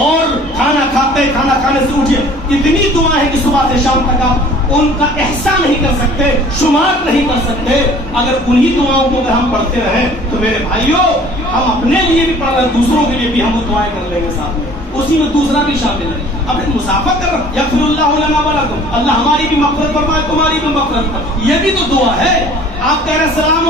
اور کھانا کھاتے، کھانا کھانے سے اٹھیے، اتنی دعائیں ہیں کہ صبح سے شام تک آپ ان کا احصاء نہیں کر سکتے، شمار نہیں کر سکتے۔ اگر انہی دعاؤں کو اگر ہم پڑھتے رہیں تو میرے بھائیوں ہم اپنے لیے بھی پڑھ رہے ہیں، دوسروں کے لیے بھی ہم وہ دعائیں کر لیں گے ساتھ میں، اسی میں دوسرا بھی شامل ہے۔ اب مسافر کر رہا یغفر اللہ لنا ولکم، اللہ ہماری بھی مغفرت فرمائے تمہاری بھی مغفرت فرمائے، یہ بھی تو دعا ہے۔ آپ کہہ رہے ہیں السلام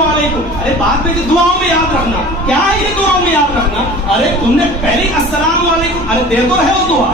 علیکم، ارے بعد میں دعاؤں میں یاد رکھنا، کیا ہے یہ دعاؤں میں یاد رکھنا؟ ارے تم نے پہلے السلام علیکم، ارے دے تو ہے وہ دعا،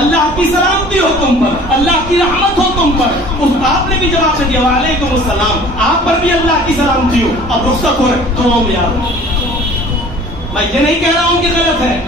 اللہ کی سلامتی ہو تم پر، اللہ کی رحمت ہو تم پر، اس آپ نے بھی جواب دیا وعلیکم السلام، آپ پر بھی اللہ کی سلامتی ہو، اب رخصت ہو رہے دعاؤں میں یاد رکھنا۔ میں یہ نہیں کہہ رہا ہوں کہ غلط ہے،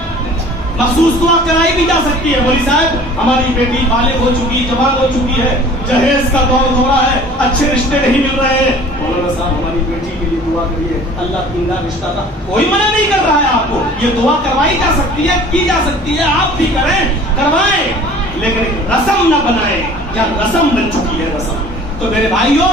مخصوص دعا کرائی بھی جا سکتی ہے۔ مولی صاحب ہماری بیٹی بالغ ہو چکی، جوان ہو چکی ہے، جہیز کا دور ہو رہا ہے، اچھے رشتے نہیں مل رہے ہیں، مولانا صاحب ہماری بیٹی کے لیے دعا کریے، اللہ دیندار رشتہ تھا، کوئی منع نہیں کر رہا ہے آپ کو، یہ دعا کروائی جا سکتی ہے، کی جا سکتی ہے، آپ بھی کریں، کروائیں، لیکن رسم نہ بنائیں، یا رسم بن چکی ہے رسم۔ تو میرے بھائیوں،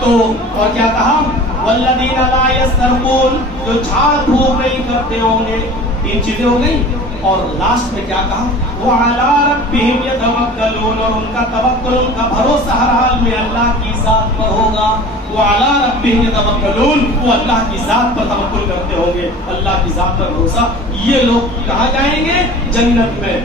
تو اور کیا کہا؟ والذین لا یسترقون، جو جھاڑ پھونک نہیں کرتے ہوں گے، تین چیزیں ہو گئی، اور لاسٹ میں کیا کہا؟ وَعَلَىٰ رَبِّهِمْ يَتَوَكَّلُونَ، اور ان کا توکل، ان کا بھروسہ ہر حال میں اللہ کی ذات پر ہوگا۔ وَعَلَىٰ رَبِّهِمْ يَتَوَكَّلُونَ، وہ اللہ کی ذات پر توکل کرتے ہوں گے، اللہ کی ذات پر بھروسہ۔ یہ لوگ کہاں جائیں گے؟ جنت میں۔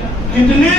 کتنے؟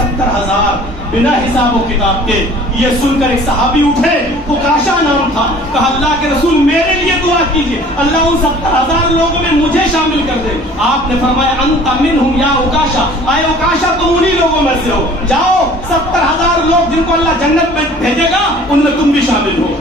70,000 بنا حساب و کتاب کے. یہ سن کر ایک صحابی اٹھے, عکاشہ نام تھا, کہا اللہ کے رسول میرے لیے دعا کیجیے, اللہ ان 70,000 لوگوں میں مجھے شامل کر دے. آپ نے فرمایا انت منہم یا عکاشہ, آئے عکاشہ تم انہی لوگوں میں سے ہو, جاؤ 70,000 لوگ جن کو اللہ جنت میں بھیجے گا ان میں تم بھی شامل ہو.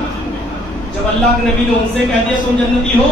جب اللہ کے نبی نے ان سے کہہ دیا تم جنتی ہو,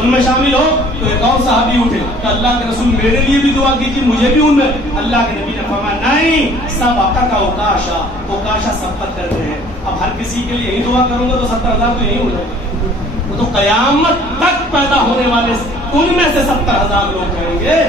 ان میں شامل ہو, تو ایک اور صحابی اٹھے کہ اللہ کے رسول میرے لیے بھی دعا کیجیے, مجھے بھی ان میں. اللہ کے نبی نے فرمایا نہیں, سب آقا کا عکاشہ سبقت کرتے ہیں. اب ہر کسی کے لیے یہی دعا کروں گا تو 70,000 تو یہی ہو جائے. وہ تو قیامت تک پیدا ہونے والے ان میں سے 70,000 لوگ کہیں گے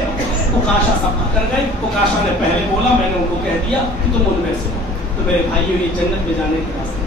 عکاشہ سبقت کر گئے. عکاشہ نے پہلے بولا, میں نے ان کو کہہ دیا کہ تم ان میں سے. تو میرے بھائیوں یہ جنت میں جانے کے راستے.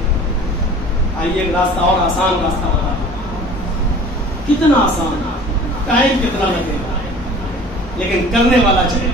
آئیے ایک راستہ اور آسان راستہ بتا, کتنا آسان, ٹائم کتنا لگے گا, لیکن کرنے والا چلے.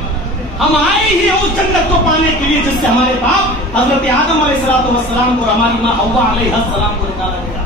ہم آئے ہی اس جنت کو پانے کے لیے جس سے ہمارے باپ حضرت آدم علیہ السلام کو, ہماری ماں حوا علیہ السلام کو نکالا گیا.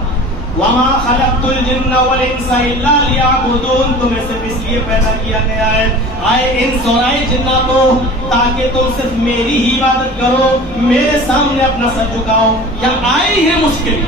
وما خلقت الجن والانس الا ليعبدون, تمہیں صرف اس لیے پیدا کیا گیا ہے آئے انس اور آئے جناتوں تاکہ تم صرف میری ہی عبادت کرو, میرے سامنے اپنا سر جھکاؤ. یہاں آئے ہی ہے مشکل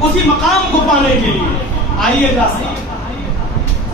اسی مقام کو پانے کے لیے. آئیے راستہ.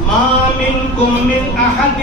ما منکم من احد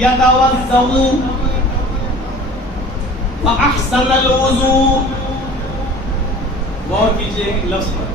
یتوضؤ فاحسن الوضوء. غور کیجیے لفظ پر,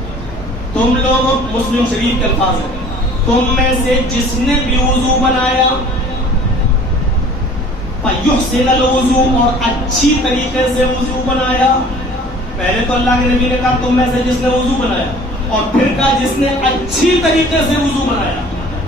تم لوگ, مسلم شریف کے الفاظ ہیں, تم میں سے جس نے بھی وضو بنایا فیحسن الوضوء, اور اچھی طریقے سے وضو بنایا. پہلے تو اللہ کے نبی نے کہا تم میں سے جس نے وضو بنایا, اور پھر کہا جس نے اچھی طریقے سے وضو بنایا.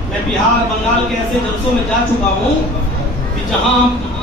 میں بہار بنگال کے ایسے جلسوں میں جا چکا ہوں کہ جہاں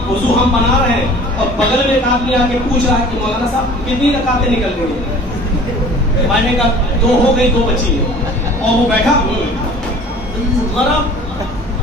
وضو ہم بنا رہے ہیں اور بغل میں ایک آدمی آ کے پوچھ رہا ہے کہ مولانا صاحب کتنی رکعتیں نکل گئی ہیں. میں نے کہا 2 ہو گئی, 2 بچی ہیں. اور وہ بیٹھا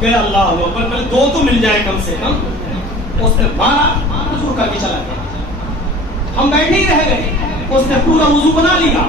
کہ اللہ اکبر, پہلے 2 تو مل جائے کم سے کم. اس نے 12 وضو کر کے چلا گیا. ہم بیٹھے ہی رہ گئے. اس نے پورا وضو بنا لیا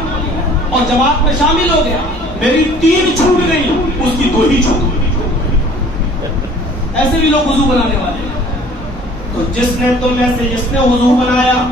اور جماعت میں شامل ہو گیا. میری 3 چھوٹ گئی, اس کی 2 ہی چھوٹ گئی. ایسے بھی لوگ وضو بنانے والے ہیں. تو جس نے تم میں سے جس نے وضو بنایا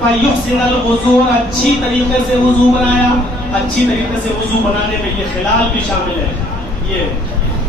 فیحسن الوضوء, اچھی طریقے سے وضو بنایا. اچھی طریقے سے وضو بنانے میں یہ خلال بھی شامل ہے, یہ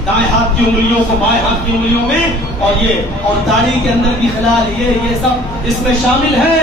دائیں ہاتھ کی انگلیوں کو بائیں ہاتھ کی انگلیوں میں, اور داڑھی کے اندر بھی خلال, یہ سب اس میں شامل ہے.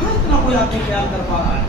اتنا کوئی آپ کے خیال کر پا رہا ہے.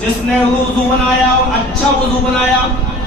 جس نے وضو بنایا, اچھا وضو بنایا,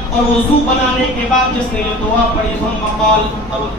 اور وضو بنانے کے بعد جس نے یہ دعا پڑھی ثم قال, اور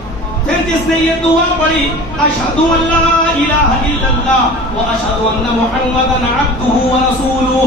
پھر جس نے یہ دعا پڑھی اشہد ان لا الہ الا اللہ واشہد ان محمدا عبدہ ورسولہ.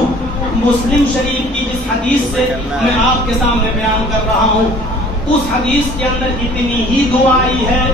مسلم شریف کی جس حدیث سے میں آپ کے سامنے بیان کر رہا ہوں, اس حدیث کے اندر اتنی ہی دعا آئی ہے.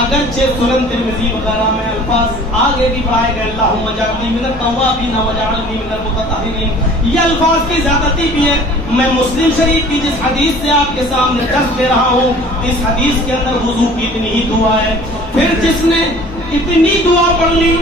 اگرچہ سنن ترمذی وغیرہ میں الفاظ آگے بھی پائے گئے اللہم اجعلنی من التوابین واجعلنی من المتطہرین, یہ الفاظ کی زیادتی بھی ہے. میں مسلم شریف کی جس حدیث سے آپ کے سامنے درس دے رہا ہوں, اس حدیث کے اندر وضو کی اتنی ہی دعا ہے. پھر جس نے اتنی دعا پڑھ لی,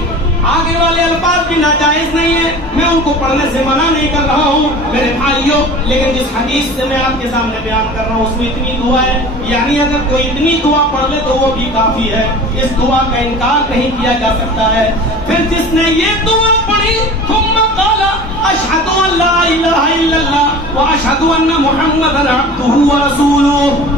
آگے والے الفاظ بھی ناجائز نہیں ہے, میں ان کو پڑھنے سے منع نہیں کر رہا ہوں میرے بھائیوں, لیکن جس حدیث سے میں آپ کے سامنے بیان کر رہا ہوں اس میں اتنی دعا ہے. یعنی اگر کوئی اتنی دعا پڑھ لے تو وہ بھی کافی ہے, اس دعا کا انکار نہیں کیا جا سکتا ہے. پھر جس نے یہ دعا پڑھی ثم قال اشہد ان لا الہ الا اللہ واشہد ان محمدا عبدہ ورسولہ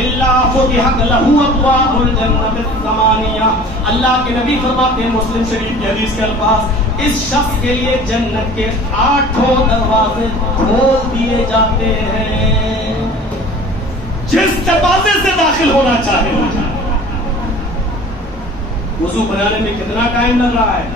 اللہ فتحت لہ ابواب الجنۃ الثمانیہ. اللہ کے نبی فرماتے ہیں مسلم شریف کی حدیث کے الفاظ, اس شخص کے لیے جنت کے 8 دروازے کھول دیے جاتے ہیں. جس دروازے سے داخل ہونا چاہے. وضو بنانے میں کتنا ٹائم لگ رہا ہے,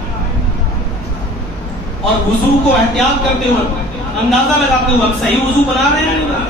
اور وضو کو احتیاط کرتے ہوئے, اندازہ لگاتے ہوئے ہم صحیح وضو بنا رہے ہیں.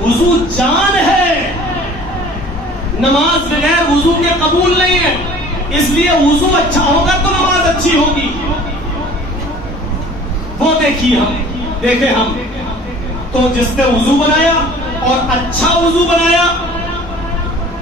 وضو جان ہے, نماز بغیر وضو کے قبول نہیں ہے, اس لیے وضو اچھا ہوگا تو نماز اچھی ہوگی. وہ دیکھیں ہم تو جس نے وضو بنایا اور اچھا وضو بنایا.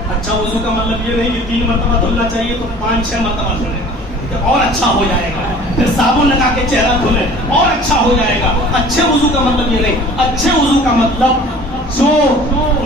اچھا وضو کا مطلب یہ نہیں کہ 3 مرتبہ دھلنا چاہیے تو 5-6 مرتبہ دھلیں اور اچھا ہو جائے گا, پھر صابن لگا کے چہرہ دھلیں اور اچھا ہو جائے گا. اچھے وضو کا مطلب یہ نہیں. اچھے وضو کا مطلب جو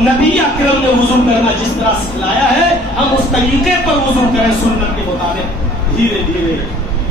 نبی اکرم نے وضو کرنا جس طرح سکھلایا ہے, ہم اس طریقے پر وضو کریں سنت کے مطابق. دھیرے دھیرے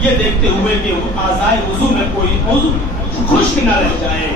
یہ دیکھتے ہوئے کہ اعضائے وضو میں کوئی عضو خشک نہ رہ جائے،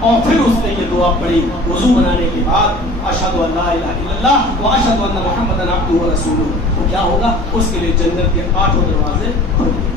اور پھر اس نے یہ دعا پڑھی وضو بنانے کے بعد، اشہد ان لا الہ الا اللہ و اشہد ان محمدا عبدہ و رسولہ، تو کیا ہوگا؟ اس کے لیے جنت کے 8 دروازے کھل گئے۔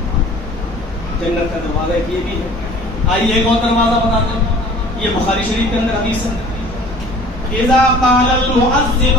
جنت کا دروازہ ایک یہ بھی ہے۔ آئیے ایک اور دروازہ بتاتے ہیں، یہ بخاری شریف کے اندر حدیث ہے، اذا قال المؤذن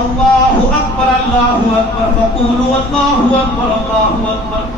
اللہ اکبر اللہ اکبر فقولوا اللہ اکبر اللہ اکبر،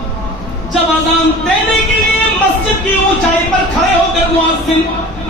جب اذان دینے کے لیے مسجد کی اونچائی پر کھڑے ہو کر مؤذن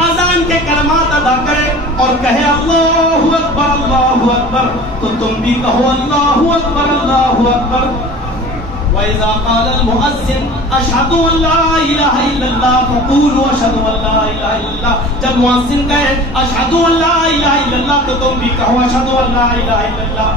اذان کے کلمات ادا کرے اور کہے اللہ اکبر، تو تم بھی کہو اللہ اکبر اللہ اکبر۔ وَإِذَا قَالَ الْمُؤَذِّنُ أَشْهَدُ أَن لَّا إِلَٰهَ إِلَّا اللَّهُ فَقُولُوا أَشْهَدُ أَن لَّا إِلَٰهَ إِلَّا اللَّهُ، جب مؤذن کہے أَشْهَدُ أَن لَّا إِلَٰهَ إِلَّا اللَّهُ تو تم بھی کہو أَشْهَدُ أَن لَّا إِلَٰهَ إِلَّا اللَّهُ۔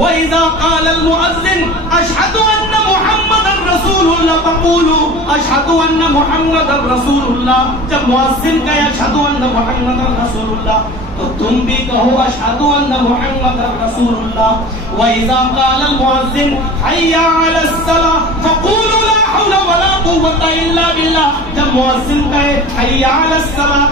وَإِذَا قَالَ الْمُؤَذِّنُ أَشْهَدُ أَنَّ مُحَمَّدًا رَّسُولُ اللَّهِ فَقُولُوا أَشْهَدُ أَنَّ مُحَمَّدًا رَّسُولُ اللَّهِ، جب مؤذن کہے أَشْهَدُ أَنَّ مُحَمَّدًا رَّسُولُ اللَّهِ تو تم بھی کہو أَشْهَدُ أَنَّ مُحَمَّدًا رَّسُولُ اللَّهِ۔ وَإِذَا قَالَ الْمُؤَذِّنُ حَيَّ عَلَى الصَّلَاةِ فَقُولُوا لَا حَوْلَ وَلَا قُوَّةَ إِلَّا بِاللَّهِ، جب مؤذن کہے حَيَّ عَلَى الصَّلَاةِ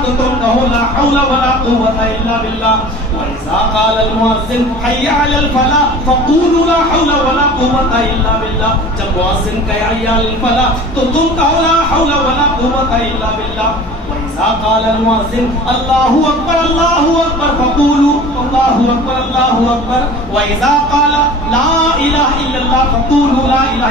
تو تم کہو لا حول ولا قوة إلا بالله۔ وإذا قال المؤذن حي على الفلاح فقولوا لا حول ولا قوة إلا بالله، جب مؤذن کہے حي على الفلاح تو تم کہو لا حول ولا قوة إلا بالله۔ وإذا قال المؤذن الله أكبر الله أكبر فقولوا الله أكبر الله أكبر۔ وإذا قال لا إله إلا الله فقولوا لا إله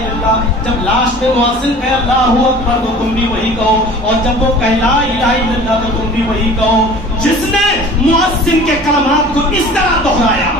إلا الله، جب لاسٹ میں مؤذن کہے اللہ اکبر تو تم بھی وہی کہو، اور جب وہ کہے لا الہ الا اللہ تو تم بھی وہی کہو۔ جس نے مؤذن کے کلمات کو اس طرح دہرایا،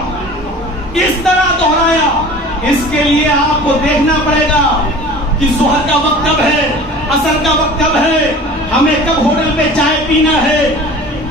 اس کے لیے آپ کو دیکھنا پڑے گا کہ ظہر کا وقت کب ہے، عصر کا وقت کب ہے، ہمیں کب ہوٹل پہ چائے پینا ہے،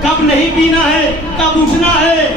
کب نہیں پینا ہے، کب اٹھنا ہے،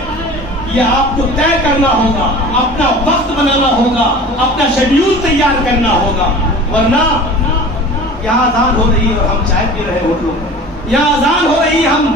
یہ آپ کو طے کرنا ہوگا، اپنا وقت بنانا ہوگا، اپنا شیڈیول تیار کرنا ہوگا، ورنہ یہاں اذان ہو رہی ہے اور ہم چائے پی رہے ہوٹلوں میں، یہاں اذان ہو رہی ہے ہم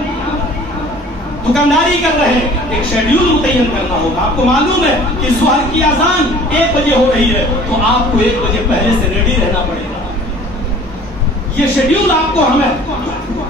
دکانداری کر رہے ہیں، ایک شیڈیول متعین کرنا ہوگا۔ آپ کو معلوم ہے کہ ظہر کی اذان 1 بجے ہو رہی ہے تو آپ کو 1 بجے پہلے سے ریڈی رہنا پڑے گا۔ یہ شیڈیول آپ کو ہمیں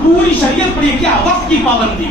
پوری شریعت پڑھی، کیا وقت کی پابندی،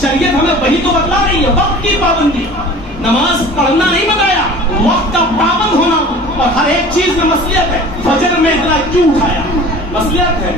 شریعت ہمیں وہی تو بتلا رہی ہے، وقت کی پابندی، نماز پڑھنا نہیں بتایا، وقت کا پابند ہونا، اور ہر ایک چیز میں مصلحت ہے۔ فجر میں اتنا کیوں اٹھایا، مصلحت ہے،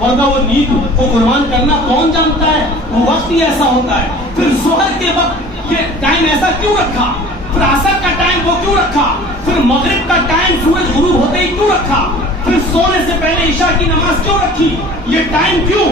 ورنہ وہ نیند کو قربان کرنا کون جانتا ہے، وہ وقت ہی ایسا ہوتا ہے۔ پھر ظہر کے وقت یہ ٹائم ایسا کیوں رکھا، پھر عصر کا ٹائم وہ کیوں رکھا، پھر مغرب کا ٹائم سورج غروب ہوتے ہی کیوں رکھا، پھر سونے سے پہلے عشاء کی نماز کیوں رکھی، یہ ٹائم کیوں؟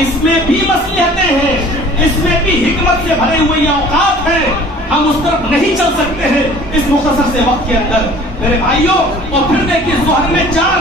اس میں بھی مصلحتیں ہیں، اس میں بھی حکمت سے بھرے ہوئے یہ اوقات ہیں، ہم اس طرف نہیں چل سکتے ہیں اس مختصر سے وقت کے اندر میرے بھائیوں۔ اور پھر دیکھیے ظہر میں 4،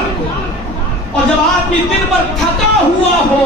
اور جب آدمی دن بھر تھکا ہوا ہو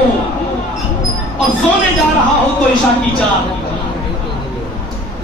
اور سونے جا رہا ہو تو عشاء کی 4،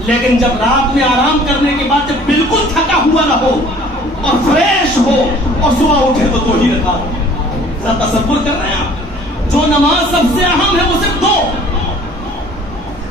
لیکن جب رات میں آرام کرنے کے بعد جب بالکل تھکا ہوا نہ ہو اور فریش ہو اور صبح اٹھے تو 2 ہی رکعت۔ ذرا تصور کر رہے ہیں آپ، جو نماز سب سے اہم ہے وہ صرف 2،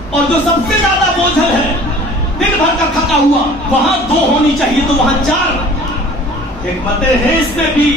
اور جو سب سے زیادہ بوجھل ہے دن بھر کا تھکا ہوا وہاں 2 ہونی چاہیے تو وہاں 4۔ حکمتیں ہیں اس میں بھی،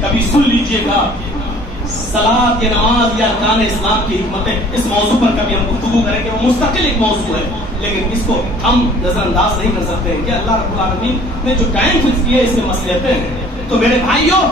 کبھی سن لیجئے گا، صلاۃ یا نماز یا ارکان اسلام کی حکمتیں، اس موضوع پر کبھی ہم گفتگو کریں گے، وہ مستقل ایک موضوع ہے، لیکن اس کو ہم نظر انداز نہیں کر سکتے ہیں کہ اللہ رب العالمین نے جو ٹائم فکس کیے اس میں مصلحتیں ہیں۔ تو میرے بھائیوں،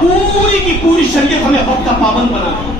پوری کی پوری شریعت ہمیں وقت کا پابند بنا دی،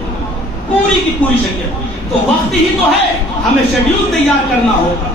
پوری کی پوری شریعت، تو وقت ہی تو ہے، ہمیں شیڈیول تیار کرنا ہوگا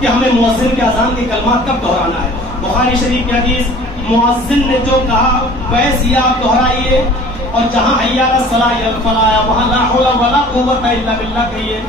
کہ ہمیں مؤذن کے اذان کے کلمات کب دہرانا ہے۔ بخاری شریف کی حدیث، مؤذن نے جو کہا ویسے ہی آپ دہرائیے، اور جہاں حی علی الصلاۃ یا الفلاح وہاں لا حول ولا قوۃ الا باللہ کہیے۔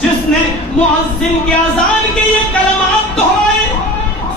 جس نے مؤذن کے اذان کے یہ کلمات دہرائے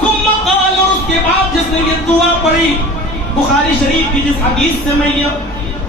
ثم قال، اور اس کے بعد جس نے یہ دعا پڑھی، بخاری شریف کی جس حدیث سے میں یہ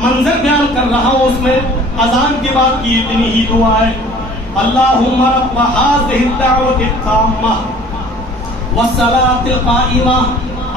منظر بیان کر رہا ہوں اس میں اذان کے بعد کی اتنی ہی دعا ہے، اللہم رب هذه الدعوة التامة والصلاة القائمة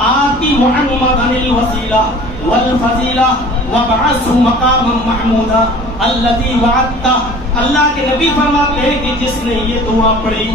آتی محمدا الوسیلہ والفضیلہ وابعثہ مقاما محمودا الذی وعدتہ۔ اللہ کے نبی فرماتے ہیں کہ جس نے یہ دعا پڑھی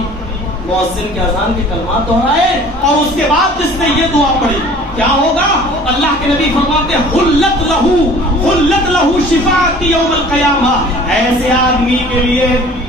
مؤذن کے اذان کے کلمات دہرائے اور اس کے بعد جس نے یہ دعا پڑھی کیا ہوگا؟ اللہ کے نبی فرماتے ہیں خلت لہو شفاعت یوم القیامہ، ایسے آدمی کے لیے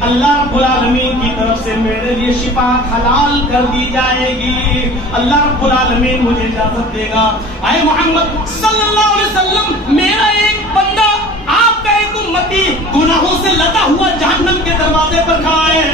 اللہ رب العالمین کی طرف سے میرے لیے شفاعت حلال کر دی جائے گی۔ اللہ رب العالمین مجھے اجازت دے گا، اے محمد صلی اللہ علیہ وسلم، میرا ایک بندہ آپ کا ایک امتی گناہوں سے لدا ہوا جہنم کے دروازے پر کھڑا ہے،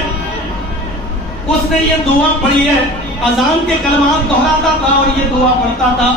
اس نے یہ دعا پڑھی ہے، اذان کے کلمات دہراتا تھا اور یہ دعا پڑھتا تھا،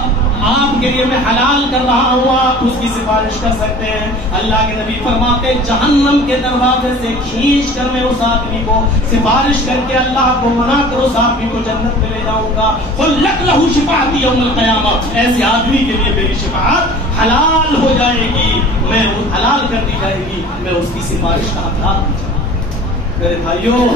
آپ کے لیے میں حلال کر رہا ہوں، آپ اس کی سفارش کر سکتے ہیں۔ اللہ کے نبی فرماتے جہنم کے دروازے سے کھینچ کر میں اس آدمی کو سفارش کر کے اللہ کو منع کر اس آدمی کو جنت میں لے جاؤں گا۔ خلت لہو شفاعت یوم القیامہ، ایسے آدمی کے لیے میری شفاعت حلال ہو جائے گی، میں حلال کر دی جائے گی، میں اس کی سفارش کا حقدار ہوں۔ میرے بھائیوں،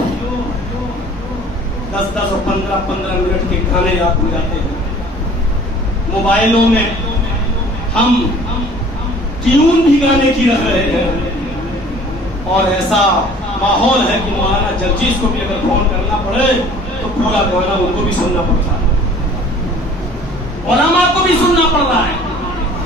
10 اور 15 منٹ کے گانے یاد ہو جاتے ہیں، موبائلوں میں ہم ٹیون بھی گانے کی رکھ رہے ہیں، اور ایسا ماحول ہے کہ مولانا جرجیز کو بھی اگر فون کرنا پڑے تو پورا گانا ان کو بھی سننا پڑتا ہے، علماء کو بھی سننا پڑ رہا ہے،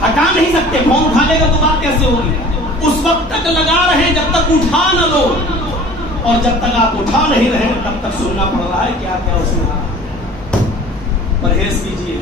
ہٹا نہیں سکتے، فون اٹھا لے گا تو بات کیسے ہوگی؟ اس وقت تک لگا رہے جب تک اٹھا نہ لو، اور جب تک آپ اٹھا نہیں رہے تب تک سننا پڑ رہا ہے کیا کیا اس میں۔ پرہیز کیجیے،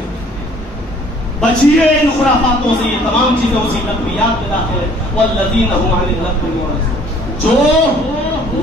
بچیے ان خرافاتوں سے، یہ تمام چیزیں اسی تقویات میں داخل ہے۔ والذین هم عن اللغو معرضون، جو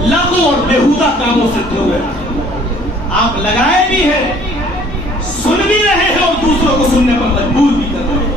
لغو اور بیہودہ کاموں سے دور ہیں، آپ لگائے بھی ہیں، سن بھی رہے ہیں اور دوسروں کو سننے پر مجبور بھی کر رہے ہیں،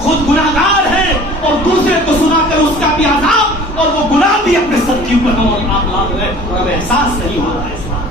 خود گناہگار ہیں اور دوسرے کو سنا کر اس کا بھی عذاب اور وہ گناہ بھی اپنے سر کے اوپر ہم آپ لاد رہے اور ہمیں احساس نہیں ہو رہا ہے اس بات۔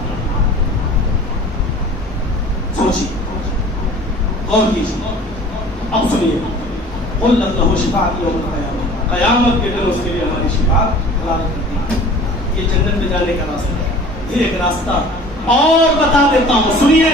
سوچیے، غور کیجیے، اب سنیے، قلت لہو شفاعت یوم القیامہ، قیامت کے دن اس کے لیے ہماری شفاعت حلال کر دی۔ یہ جنت میں جانے کا راستہ ہے۔ پھر ایک راستہ اور بتا دیتا ہوں، سنیے۔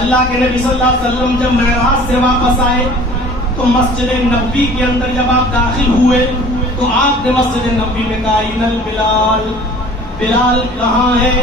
اللہ کے نبی صلی اللہ علیہ وسلم جب معراج سے واپس آئے تو مسجد نبوی کے اندر جب آپ داخل ہوئے تو آپ نے مسجد نبوی میں کہا این البلال، بلال کہاں ہے؟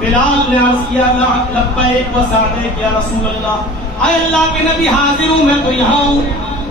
بلال نے عرض کیا لبیک و سعدیک یا رسول اللہ، اے اللہ کے نبی حاضر ہوں، میں تو یہاں ہوں۔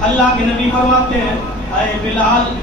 اللہ کے نبی فرماتے ہیں اے بلال،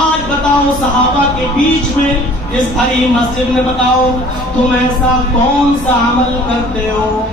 آج بتاؤ صحابہ کے بیچ میں اس بھری مسجد میں بتاؤ تم ایسا کون سا عمل کرتے ہو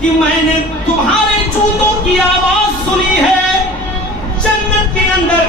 کہ میں نے تمہارے جوتوں کی آواز سنی ہے جنت کے اندر؟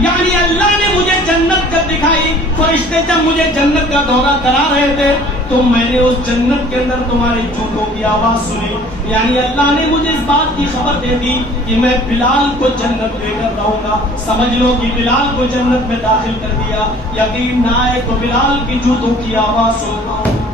یعنی اللہ نے مجھے جنت جب دکھائی، فرشتے جب مجھے جنت کا دورہ کرا رہے تھے تو میں نے اس جنت کے اندر تمہارے جوتوں کی آواز سنی، یعنی اللہ نے مجھے اس بات کی خبر دے دی کہ میں بلال کو جنت لے کر رہوں گا۔ سمجھ لو کہ بلال کو جنت میں داخل کر دیا، یقین نہ آئے تو بلال کی جوتوں کی آواز سنتا ہوں۔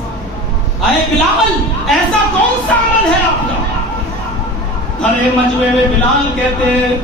اے بلال، ایسا کون سا عمل ہے آپ کا؟ کھڑے مجمع میں بلال کہتے ہیں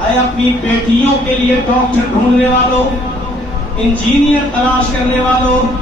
اے اپنی بیٹیوں کے لیے ڈاکٹر ڈھونڈنے والوں، انجینئر تلاش کرنے والوں،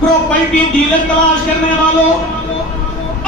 پراپرٹی ڈیلر تلاش کرنے والوں،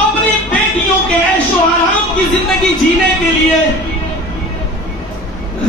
اپنی بیٹیوں کے عیش و آرام کی زندگی جینے کے لیے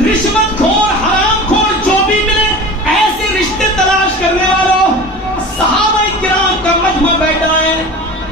رشوت خور، حرام خور جو بھی ملے ایسے رشتے تلاش کرنے والوں، صحابہ کرام کا مجمع بیٹھا ہے۔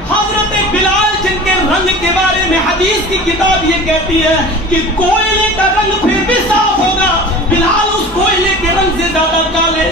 حضرت بلال جن کے رنگ کے بارے میں حدیث کی کتاب یہ کہتی ہے کہ کوئلے کا رنگ پھر بھی صاف ہوگا، بلال اس کوئلے کے رنگ سے زیادہ کالے۔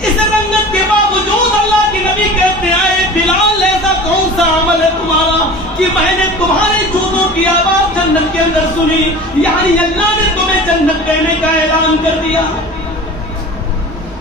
اس رنگت کے باوجود اللہ کے نبی کہتے ہیں بلال، ایسا کون سا عمل ہے تمہارا کہ میں نے تمہارے جوتوں کی آواز جنت کے اندر سنی؟ یعنی اللہ نے تمہیں جنت دینے کا اعلان کر دیا۔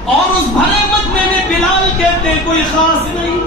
اور اس بھرے مجمع میں بلال کہتے ہیں کوئی خاص نہیں،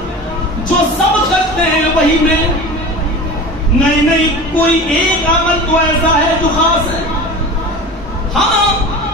جو سب کرتے ہیں وہی میں، نہیں کوئی ایک عمل تو ایسا ہے جو خاص ہے۔ ہاں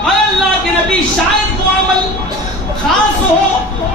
اے اللہ کے نبی، شاید وہ عمل خاص ہو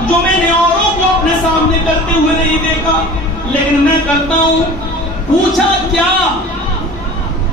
جو میں نے اوروں کو اپنے سامنے کرتے ہوئے نہیں دیکھا، لیکن میں کرتا ہوں۔ پوچھا کیا؟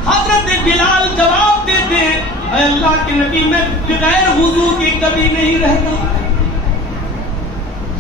حضرت بلال جواب دیتے ہیں اے اللہ کے نبی، میں بغیر وضو کے کبھی نہیں رہتا،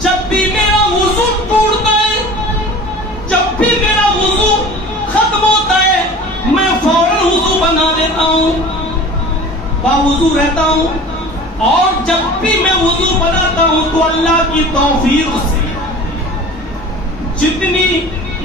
جب بھی میرا وضو ٹوٹتا ہے، جب بھی میرا وضو ختم ہوتا ہے میں فوراً وضو بنا دیتا ہوں، باوضو رہتا ہوں، اور جب بھی میں وضو توفیق سے جتنی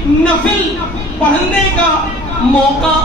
نفل پڑھنے کا موقع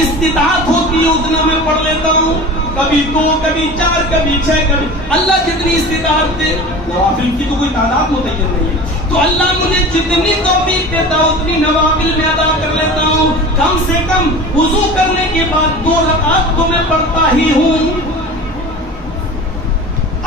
استطاعت ہوتی ہے اتنا میں پڑھ لیتا ہوں. کبھی 2 کبھی 4 کبھی 6 کبھی اللہ جتنی استطاعت دے. نوافل کی تو کوئی تعداد متعین نہیں ہے, تو اللہ مجھے جتنی توفیق دیتا ہوں اتنی نوافل میں ادا کر لیتا ہوں. کم سے کم وضو کرنے کے بعد 2 رکعت تو میں پڑھتا ہی ہوں.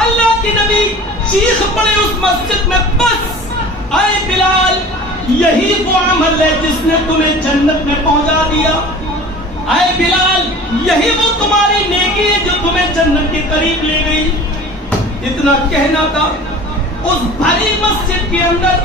اللہ کے نبی چیخ پڑے اس مسجد میں, بس اے بلال یہی وہ عمل ہے جس نے تمہیں جنت میں پہنچا دیا. اے بلال یہی وہ تمہاری نیکی ہے جو تمہیں جنت کے قریب لے گئی. اتنا کہنا تھا. اس بھری مسجد کے اندر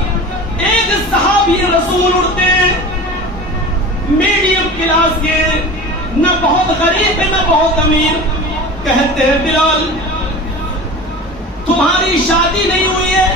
ایک صحابی رسول اٹھتے ہیں, میڈیم کلاس کے, نہ بہت غریب ہے نہ بہت امیر. کہتے ہیں بلال تمہاری شادی نہیں ہوئی ہے,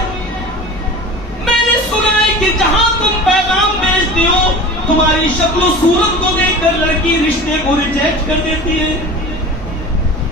میں نے سنا ہے کہ جہاں تم پیغام بھیجتے ہو تمہاری شکل و صورت کو دیکھ کر لڑکی رشتے کو ریجیکٹ کر دیتی ہے.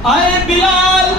اے بلال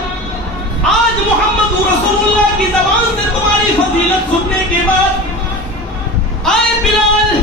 آج محمد رسول اللہ کی زبان سے تمہاری فضیلت سننے کے بعد اے بلال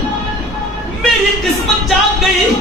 میری قسمت جاگ گئی.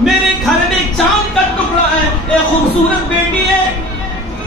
میرے گھر میں ایک چاند کا ٹکڑا ہے, ایک خوبصورت بیٹی ہے,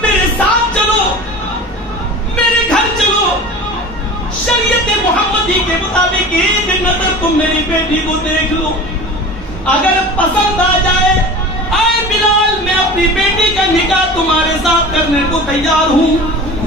میرے ساتھ چلو, میرے گھر چلو. شریعت محمدی کے مطابق ایک نظر تم میری بیٹی کو دیکھ لو, اگر پسند آ جائے اے بلال میں اپنی بیٹی کا نکاح تمہارے ساتھ کرنے کو تیار ہوں.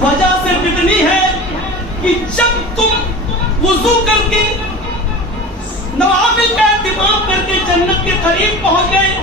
وجہ صرف اتنی ہے کہ جب تم وضو کر کے نوافل کا اہتمام کر کے جنت کے قریب پہنچ گئے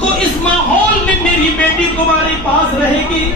تو اس ماحول میں میری بیٹی تمہارے پاس رہے گی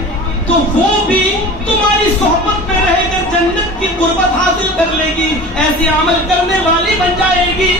تو وہ بھی تمہاری صحبت میں رہے کر جنت کی قربت حاصل کر لے گی, ایسے عمل کرنے والی بن جائے گی.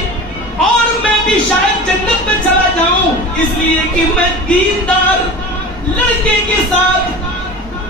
اور میں بھی شاید جنت میں چلا جاؤں اس لیے کہ میں دیندار لڑکے کے ساتھ,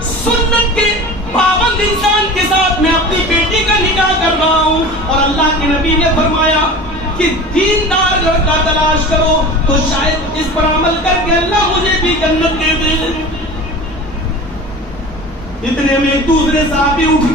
سنت کے پابند انسان کے ساتھ میں اپنی بیٹی کا نکاح کر رہا ہوں. اور اللہ کے نبی نے فرمایا کہ دیندار لڑکا تلاش کرو تو شاید اس پر عمل کر کے اللہ مجھے بھی جنت دے دے. اتنے میں ایک دوسرے صحابی اٹھ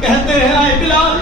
کہتے ہیں اے بلال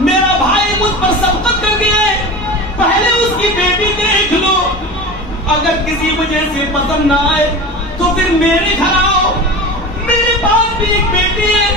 میرا بھائی مجھ پر سبقت کر گیا ہے, پہلے اس کی بیٹی دیکھ لو, اگر کسی وجہ سے پسند نہ آئے تو پھر میرے گھر آؤ, میرے پاس بھی ایک بیٹی ہے,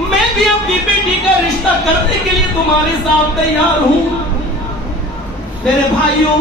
میں بھی اپنی بیٹی کا رشتہ کرنے کے لیے تمہارے ساتھ تیار ہوں. میرے بھائیوں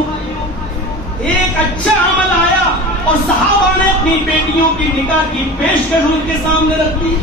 ایک اچھا عمل آیا اور صحابہ نے اپنی بیٹیوں کی نکاح کی پیشکش ان کے سامنے رکھ دی.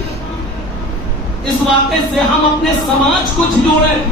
اس واقعے سے ہم اپنے سماج کو جھنجوڑیں,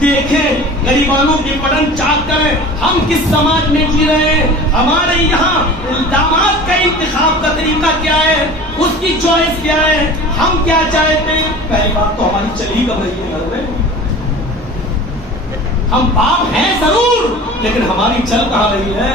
دیکھیں غریبانوں کی پڑھن چاک کریں ہم کس سماج میں جی رہے ہیں. ہمارے یہاں داماد کا انتخاب کا طریقہ کیا ہے, اس کی چوائس کیا ہے, ہم کیا چاہتے ہیں. پہلی بات تو ہماری چلی کب رہی ہے گھر میں, ہم باپ ہیں ضرور لیکن ہماری چل کہاں رہی ہے.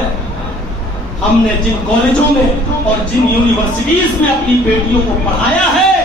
ہم نے جن کالجوں میں اور جن یونیورسٹیز میں اپنی بیٹیوں کو پڑھایا ہے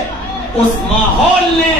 اس ماحول نے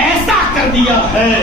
ایسا کر دیا ہے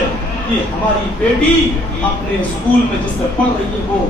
کہ ہماری بیٹی اپنے اسکول میں جس سے پڑھ رہی ہے وہ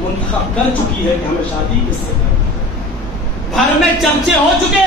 منتخب کر چکی ہے کہ ہمیں شادی کس سے کریں. گھر میں چرچے ہو چکے,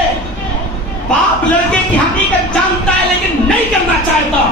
باپ لڑکے کی حقیقت جانتا ہے لیکن نہیں کرنا چاہتا.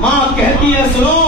ماں کہتی ہے سنو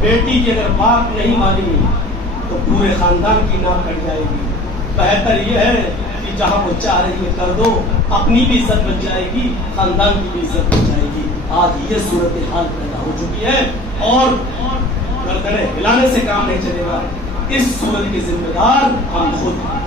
بیٹی کی اگر بات نہیں مانی تو پورے خاندان کی ناک کٹ جائے گی, بہتر یہ ہے کہ جہاں وہ چاہ رہی ہے کر دو, اپنی بھی عزت بچ جائے گی خاندان کی بھی عزت بچ جائے گی. آج یہ صورتحال پیدا ہو چکی ہے اور گردنیں ہلانے سے کام نہیں چلے گا. اس صورت کے ذمہ دار ہم خود ہیں.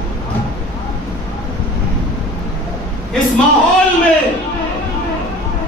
اس ماحول میں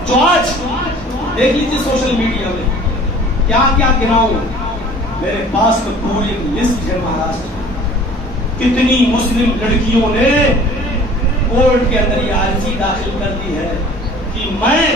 جو آج دیکھ لیجیے سوشل میڈیا میں کیا کیا گراؤں, میرے پاس تو پوری لسٹ ہے مہاراشٹر کتنی مسلم لڑکیوں نے کورٹ کے اندر یہ عرضی داخل کر دی ہے کہ میں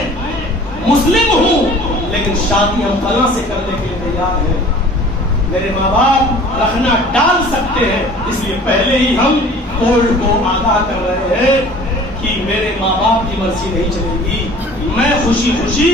مسلم ہوں لیکن شادی ہم فلاں سے کرنے کے لیے تیار ہیں. میرے ماں باپ رکھنا ڈال سکتے ہیں اس لیے پہلے ہی ہم کورٹ کو آگاہ کر رہے ہیں کہ میرے ماں باپ کی مرضی نہیں چلے گی, میں خوشی خوشی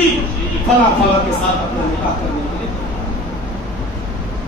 فلاں فلاں کے ساتھ اپنا نکاح کرنے کے لیے.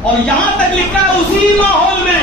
اور یہاں تک لکھا ہے اسی ماحول میں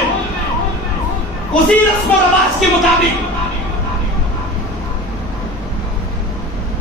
اسی رسم و رواج کے مطابق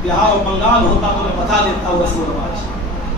بہار اور بنگال ہوتا تو میں بتا دیتا ہوں رسم و رواج،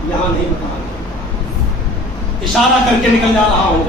یہاں نہیں بتا، اشارہ کر کے نکل جا رہا ہوں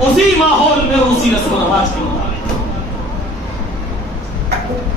اسی ماحول میں اسی رسم و رواج کے مطابق،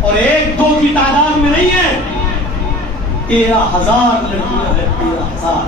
اور ایک دو کی تعداد میں نہیں ہے، 13,000 لڑکیاں ہیں، 13,000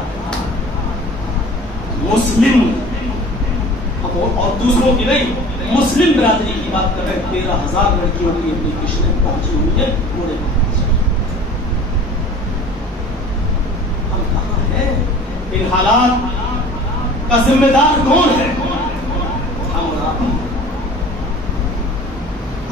مسلم، اور دوسروں کی نہیں، مسلم برادری کی بات کر رہے ہیں، 13,000 لڑکیوں کی اپلیکیشن پہنچی ہوئی ہے پورے۔ ہم کہاں ہیں؟ ان حالات کا ذمہ دار کون ہے؟ ہم اور آپ۔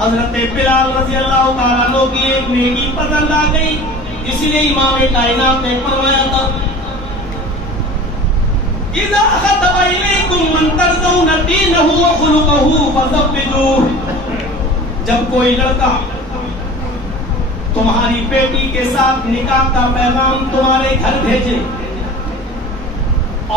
حضرت بلال رضی اللہ تعالیٰ عنہ کی ایک نیکی پسند آ گئی، اس لیے امام کائنات نے فرمایا تھا اذا خطب الیکم من ترضون دینہ وخلقہ فزوجوہ، جب کوئی لڑکا تمہاری بیٹی کے ساتھ نکاح کا پیغام تمہارے گھر بھیجے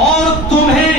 اور تمہیں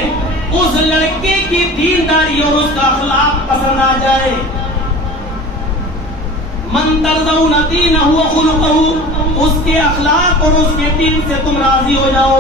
اس لڑکے کی دینداری اور اس کا اخلاق پسند آ جائے، من ترضون دینہ وخلقہ، اس کے اخلاق اور اس کے دین سے تم راضی ہو جاؤ،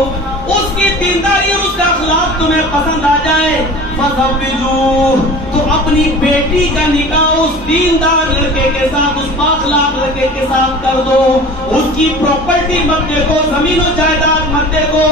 اس کی دینداری اور اس کا اخلاق تمہیں پسند آ جائے، فزوجوہ، تو اپنی بیٹی کا نکاح اس دیندار لڑکے کے ساتھ، اس بااخلاق لڑکے کے ساتھ کر دو، اس کی پراپرٹی مت دیکھو، زمین و جائیداد مت دیکھو،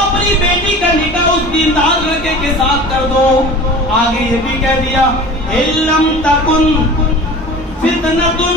اپنی بیٹی کا نکاح اس دیندار لڑکے کے ساتھ کر دو۔ آگے یہ بھی کہہ دیا اِلَّمْ تَكُنْ فتنتن،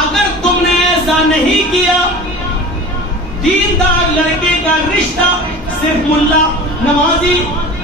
اگر تم نے ایسا نہیں کیا، دیندار لڑکے کا رشتہ صرف ملا نمازی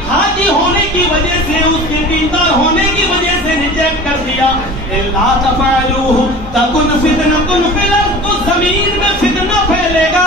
حاجی ہونے کی وجہ سے، اس کے دیندار ہونے کی وجہ سے ریجیکٹ کر دیا، الا تفعلوہ تکن فتنۃ فی الارض، تو زمین میں فتنہ پھیلے گا،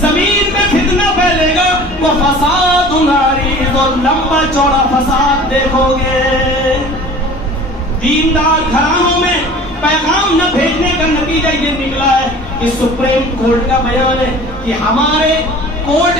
زمین میں فتنہ پھیلے گا، وفساد عریض، اور لمبا چوڑا فساد دیکھو گے۔ دیندار گھرانوں میں پیغام نہ بھیجنے کا نتیجہ یہ نکلا ہے کہ سپریم کورٹ کا بیان ہے کہ ہماری کورٹ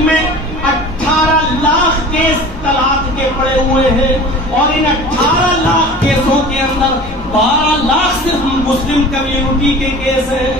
میں 18 لاکھ کیس طلاق کے پڑے ہوئے ہیں، اور ان 18 لاکھ کیسوں کے اندر 12 لاکھ صرف مسلم کمیونٹی کے کیس ہیں۔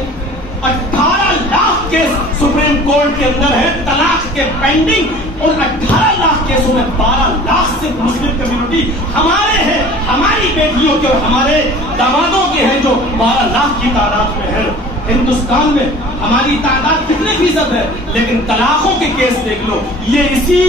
18 لاکھ کیس سپریم کورٹ کے اندر ہے طلاق کے پینڈنگ، اور 18 لاکھ کیسوں میں 12 لاکھ صرف مسلم کمیونٹی ہمارے ہیں، ہماری بیٹیوں کے اور ہمارے دامادوں کے ہیں، جو 12 لاکھ کی تعداد میں ہیں۔ ہندوستان میں ہماری تعداد کتنے فیصد ہے، لیکن طلاقوں کے کیس دیکھ لو، یہ اسی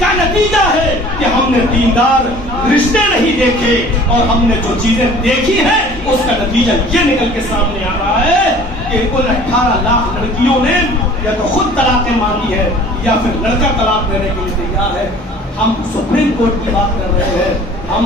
کا نتیجہ ہے کہ ہم نے دیندار رشتے نہیں دیکھے، اور ہم نے جو چیزیں دیکھی ہیں اس کا نتیجہ یہ نکل کے سامنے آ رہا ہے کہ کل 18 لاکھ لڑکیوں نے یا تو خود طلاقیں مانگی ہے یا پھر لڑکا طلاق دینے کے لیے تیار ہے۔ ہم سپریم کورٹ کی بات کر رہے ہیں، ہم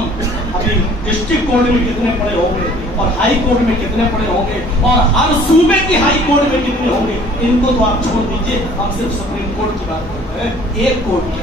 ابھی ڈسٹرکٹ کورٹ میں کتنے پڑے ہوں گے اور ہائی کورٹ میں کتنے پڑے ہوں گے، اور ہر صوبے کی ہائی کورٹ میں کتنے ہوں گے، ان کو تو آپ چھوڑ دیجئے، ہم صرف سپریم کورٹ کی بات کر رہے ہیں، ایک کورٹ کی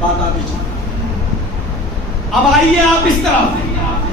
بات آ دیجیے۔ اب آئیے آپ اس طرف،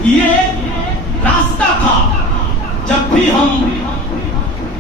یہ راستہ تھا، جب بھی ہم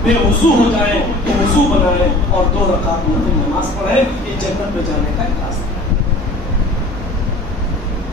بے وضو ہو جائے تو وضو بنائے اور 2 رکعت نفل نماز پڑھے، یہ جنت میں جانے کا ایک راستہ ہے۔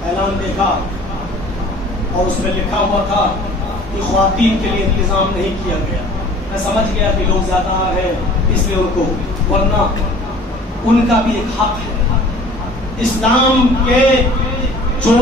اعلان دیکھا اور اس میں لکھا ہوا تھا کہ خواتین کے لیے انتظام نہیں کیا گیا، میں سمجھ گیا کہ لوگ زیادہ آ رہے ہیں اس لیے ان کو، ورنہ ان کا بھی ایک حق ہے، اسلام کے جو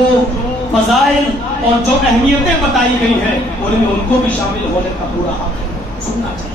فضائل اور جو اہمیتیں بتائی گئی ہیں ان میں ان کو بھی شامل ہونے کا پورا حق ہے، سننا چاہیے۔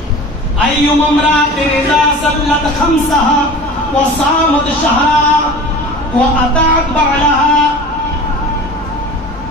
ایما امرأۃ اذا صلت خمسها وصامت شهرها واطاعت بعلها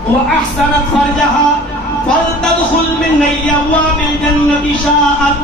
واحسنت فرجها فلتدخل من ابواب الجنة شاءت،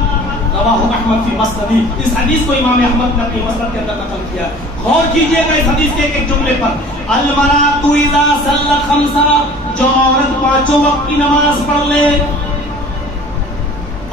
رواہ احمد فی مسندی۔ اس حدیث کو امام احمد نے اپنی مسند کے اندر نقل کیا۔ غور کیجئے گا اس حدیث کے ایک جملے پر، المرأۃ اذا صلت خمسا، جو عورت 5 وقت کی نماز پڑھ لے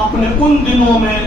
اپنے ان دنوں میں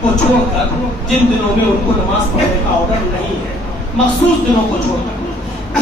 کو چھوڑ کر جن دنوں میں ان کو نماز پڑھنے کا آرڈر نہیں ہے، مخصوص دنوں کو چھوڑ کر،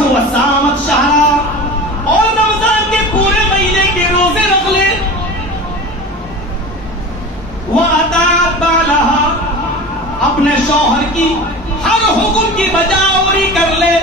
وصامت شہرا، اور رمضان کے پورے مہینے کے روزے رکھ لے، وَأَطَاعَتْ بَعْلَهَا، اپنے شوہر کی ہر حکم کی بجاوری کر لے،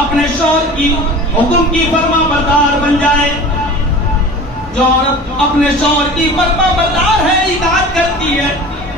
اپنے شوہر کی حکم کی فرما بردار بن جائے، جو عورت اپنے شوہر کی فرما بردار ہے، اطاعت کرتی ہے،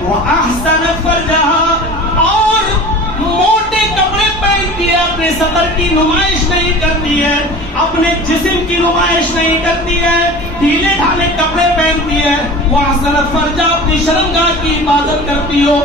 وہ احسنت فرجہا، اور موٹے کپڑے پہنتی ہے، اپنے سطر کی نمائش نہیں کرتی ہے، اپنے جسم کی نمائش نہیں کرتی ہے، ڈھیلے ڈھالے کپڑے پہنتی ہے، وہ احسنت فرجہ، اپنی شرمگاہ کی حفاظت کرتی ہو،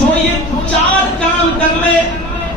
جو یہ 4 کام کر لے،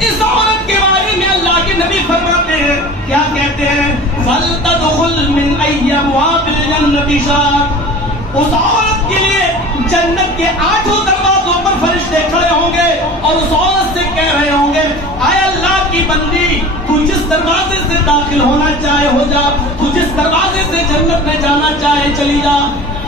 اس عورت کے بارے میں اللہ کے نبی فرماتے ہیں، کیا کہتے ہیں؟ فَلْتَدْخُلْ مِنْ أَيِّ أَبْوَابِ الْجَنَّةِ شَاءَتْ، اس عورت کے لیے جنت کے 8 دروازوں پر فرشتے کھڑے ہوں گے اور اس عورت سے کہہ رہے ہوں گے، اے اللہ کی بندی، تو جس دروازے سے داخل ہونا چاہے ہو جا، تو جس دروازے سے جنت میں جانا چاہے چلی جا۔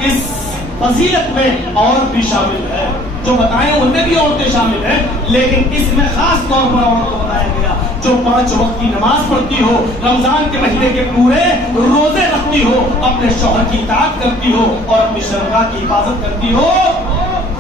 اس فضیلت میں عورت بھی شامل ہے، جو بتائیں ان میں بھی عورتیں شامل ہیں، لیکن اس میں خاص طور پر عورت کو بتایا گیا جو 5 وقت کی نماز پڑھتی ہو، رمضان کے مہینے کے پورے روزے رکھتی ہو، اپنے شوہر کی اطاعت کرتی ہو اور اپنی شرمگاہ کی حفاظت کرتی ہو،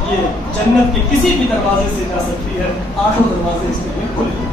یہ جنت کے کسی بھی دروازے سے جا سکتی ہے۔ 8 دروازے اس کے لیے کھلے ہیں،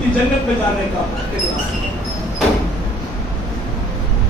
یہ جنت میں جانے کا راستہ۔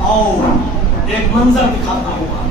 اور ایک منظر دکھاتا ہوں،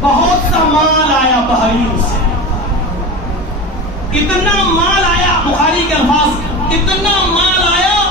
بہت سا مال آیا بحرین سے، اتنا مال آیا، بخاری کے الفاظ، اتنا مال آیا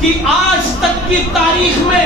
کہ آج تک کی تاریخ میں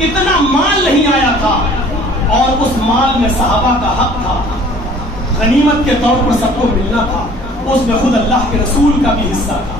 اتنا مال نہیں آیا تھا، اور اس مال میں صحابہ کا حق تھا، غنیمت کے طور پر سب کو ملنا تھا، اس میں خود اللہ کے رسول کا بھی حصہ تھا۔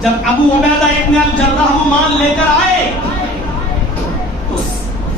جب ابو عبیدہ ابن الجراح وہ مال لے کر آئے،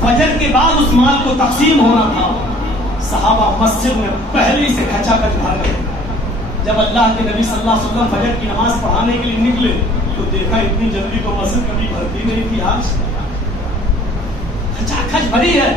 فجر کے بعد اس مال کو تقسیم ہونا تھا، صحابہ مسجد میں پہلے سے کھچا کچ بھر گئے۔ جب اللہ کے نبی صلی اللہ علیہ وسلم فجر کی نماز پڑھانے کے لیے نکلے تو دیکھا اتنی جلدی تو مسجد کبھی بھرتی نہیں تھی، آج کھچا کھچ بھری ہے۔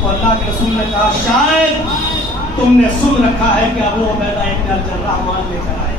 تو اللہ کے رسول نے کہا، شاید تم نے سن رکھا ہے کہ ابو عبیدہ ابن الجراح مال لے کر آئے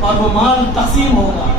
اور وہ مال تقسیم ہوگا۔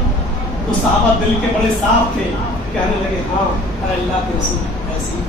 تو صحابہ دل کے بڑے صاف تھے، کہنے لگے، ہاں اے اللہ کے رسول، ایسی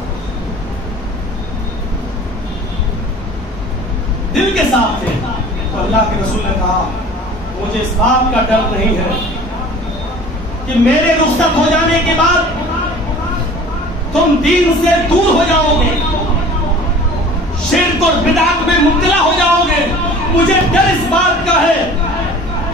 دل کے ساتھ تھے۔ تو اللہ کے رسول نے کہا، مجھے اس بات کا ڈر نہیں ہے کہ میرے رخصت ہو جانے کے بعد تم دین سے دور ہو جاؤ گے، شرک اور بدعت میں مبتلا ہو جاؤ گے۔ مجھے ڈر اس بات کا ہے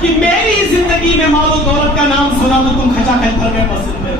کہ میری زندگی میں مال و دولت کا نام سنا تو تم کھچا کھچ بھر گئے مسجد میں،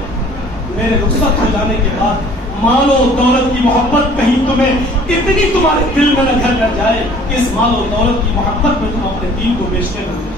میرے رخصت ہو جانے کے بعد مال و دولت کی محبت کہیں تمہیں اتنی تمہارے دل میں نہ گھر کر جائے کہ اس مال و دولت کی محبت میں تم اپنے دین کو بیچتے نہ ہو،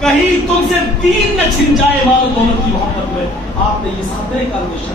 کہیں تم سے دین نہ چھن جائے مال و دولت کی محبت میں۔ آپ نے یہ ساتھ کا اندیشہ،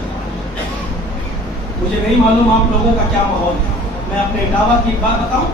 مجھے نہیں معلوم آپ لوگوں کا کیا ماحول ہے۔ میں اپنے اٹاوا کی ایک بات بتاؤں،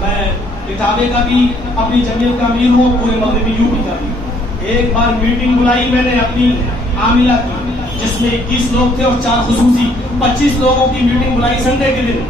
میں اٹاوے کا بھی اپنی جمعیت کا امیر ہوں، پورے مغربی یوپی کا بھی۔ ایک بار میٹنگ بلائی میں نے اپنی عاملہ کی، جس میں 21 لوگ تھے اور 4 خصوصی، 25 لوگوں کی میٹنگ بلائی سنڈے کے دن،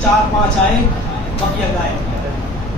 4-5 آئے، بقیہ گائے۔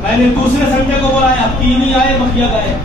میں نے دوسرے سنڈے کو بلایا، 3 ہی آئے، بقیہ گائے۔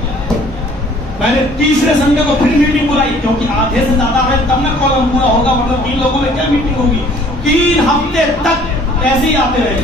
میں نے تیسرے سنڈے کو پھر میٹنگ بلائی، کیونکہ آدھے سے زیادہ ہے تب نہ کالم پورا ہوگا، ورنہ 3 لوگوں میں کیا میٹنگ ہوگی۔ 3 ہفتے تک ایسے ہی آتے رہے،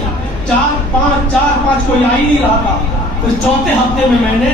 4-5 کوئی آ ہی نہیں رہا تھا۔ پھر چوتھے ہفتے میں نے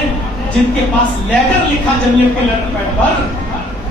جن کے پاس لیٹر لکھا جمعیت کے لیٹر پیڈ پر،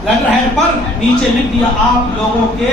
لیٹر ہیڈ پر نیچے لکھ دیا، آپ لوگوں کے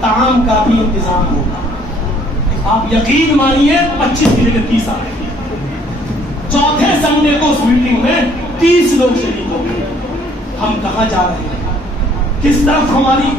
طعام کا بھی انتظام ہوگا۔ آپ یقین مانیے 25 کی جگہ 30 آ گئے۔ چوتھے سنڈے کو اس میٹنگ میں 30 لوگ شریک ہو گئے۔ ہم کہاں جا رہے ہیں، کس طرف ہماری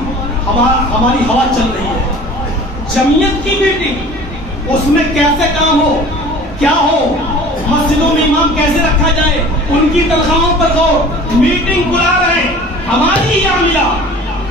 ہوا چل رہی ہے؟ جمعیت کی میٹنگ، اس میں کیسے کام ہو، کیا ہو، مسجدوں میں امام کیسے رکھا جائے، ان کی تنخواہوں پر غور۔ میٹنگ بلا رہے ہیں ہماری ہی عاملہ،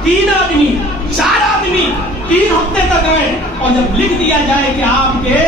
3 آدمی 4 آدمی 3 ہفتے تک آئے، اور جب لکھ دیا جائے کہ آپ کے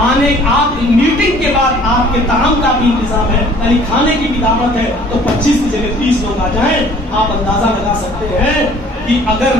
آپ میٹنگ کے بعد آپ کے طعام کا بھی انتظام ہے، یعنی کھانے کی بھی دعوت ہے، تو 25 کی جگہ 30 لوگ آ جائیں۔ آپ اندازہ لگا سکتے ہیں کہ اگر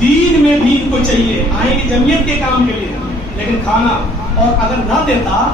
دین میں بھی ان کو چاہیے، آئیں گے جمعیت کے کام کے لیے، لیکن کھانا، اور اگر نہ دیتا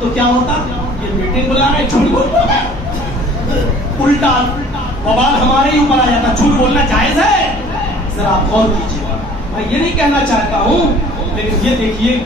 تو کیا ہوتا؟ یہ میٹنگ بلا رہے جھوٹ بولتا ہے، الٹا وبال ہمارے ہی اوپر آ جاتا۔ جھوٹ بولنا جائز ہے؟ ذرا آپ غور کیجیے، میں یہ نہیں کہنا چاہتا ہوں، لیکن یہ دیکھیے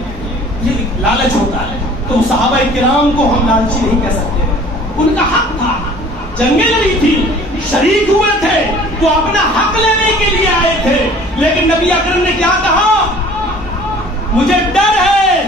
یہ لالچ ہوتا ہے۔ تو صحابہ کرام کو ہم لالچی نہیں کہہ سکتے، ان کا حق تھا، جنگیں لڑی تھی، شریک ہوئے تھے، وہ اپنا حق لینے کے لیے آئے تھے، لیکن نبی اکرم نے کیا کہا؟ مجھے ڈر ہے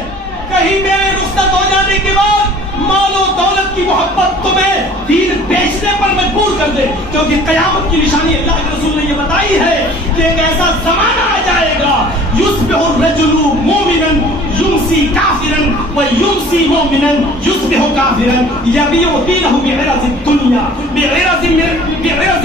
کہیں میرے رخصت ہو جانے کے بعد مال و دولت کی محبت تمہیں دین بیچنے پر مجبور کر دے، کیونکہ قیامت کی نشانی اللہ کے رسول نے یہ بتائی ہے کہ ایک ایسا زمانہ آ جائے گا یصبح الرجل مومنا یمسی کافرا ویمسی مومنا یصبح کافرا یبیع دینہ بعرض الدنیا بعرض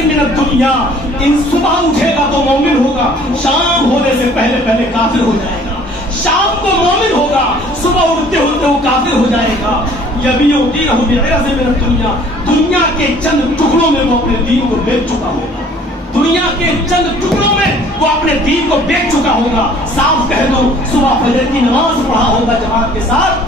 من الدنیا۔ ان صبح اٹھے گا تو مومن ہوگا، شام ہونے سے پہلے پہلے کافر ہو جائے گا، شام کو مومن ہوگا، صبح اٹھتے ہوتے وہ کافر ہو جائے گا۔ یبیع دینہ بعرض من الدنیا، دنیا کے چند ٹکڑوں میں وہ اپنے دین کو بیچ چکا ہوگا، دنیا کے چند ٹکڑوں میں وہ اپنے دین کو بیچ چکا ہوگا۔ صاف کہہ دو، صبح فجر کی نماز پڑھا ہوگا جماعت کے ساتھ،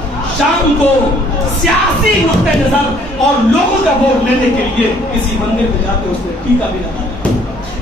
شام کو سیاسی نقطہ نظر اور لوگوں کا ووٹ لینے کے لیے کسی مندر میں جا کے اس نے ٹیکا بھی لگا دیا۔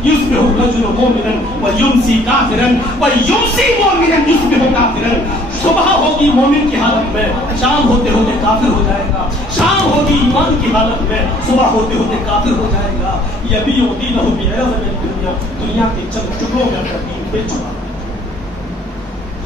یصبح الرجل مومنا ویمسی کافرا ویمسی مومنا یصبح کافرا۔ صبح ہوگی مومن کی حالت میں، شام ہوتے ہوتے کافر ہو جائے گا، شام ہوگی ایمان کی حالت میں، صبح ہوتے ہوتے کافر ہو جائے گا۔ یبیع دینہ بعرض من الدنیا، دنیا کے چند ٹکڑوں میں اپنا دین بیچ چکا۔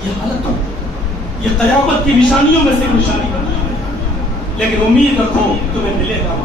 یہ حالت ہوگی، یہ قیامت کی نشانیوں میں سے نشانی بنی ہے، لیکن امید رکھو تمہیں ملے گا۔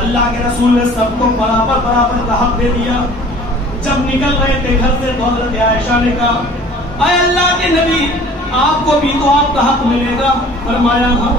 اللہ کے رسول نے سب کو برابر برابر کا حق دے دیا۔ جب نکل رہے تھے گھر سے تو حضرت عائشہ نے کہا اے اللہ کے نبی آپ کو بھی تو آپ کا حق ملے گا۔ فرمایا ہاں،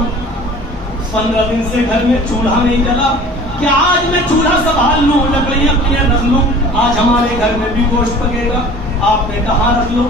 15 دن سے گھر میں چولہا نہیں جلا، کیا آج میں چولہا سنبھال لوں، لکڑیاں رکھ لوں، آج ہمارے گھر میں بھی گوشت پکے گا؟ آپ نے کہا رکھ لو۔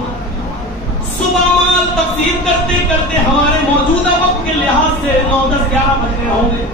صبح مال تقسیم کرتے کرتے ہمارے موجودہ وقت کے لحاظ سے 9، 10، 11 بج گئے ہوں گے،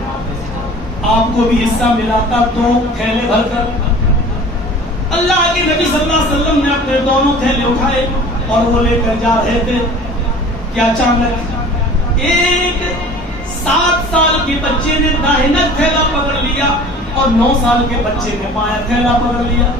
آپ کو بھی حصہ ملا تھا 2 تھیلے بھر کر۔ اللہ کے نبی صلی اللہ علیہ وسلم نے اپنے دونوں تھیلے اٹھائے اور وہ لے کر جا رہے تھے کہ اچانک ایک 7 سال کے بچے نے داہنا تھیلا پکڑ لیا اور 9 سال کے بچے نے بایاں تھیلا پکڑ لیا۔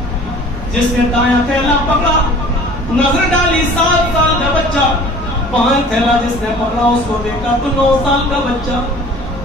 جس نے دایاں تھیلا پکڑا نظر ڈالی 7 سال کا بچہ، بایاں تھیلا جس نے پکڑا اس کو دیکھا تو 9 سال کا بچہ۔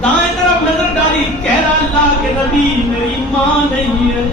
دائیں طرف نظر ڈالی، کہہ رہا اللہ کے نبی میری ماں نہیں ہے۔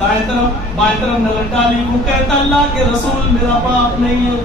دائیں طرف بائیں طرف نظر ڈالی، وہ کہتا اللہ کے رسول میرا باپ نہیں ہے۔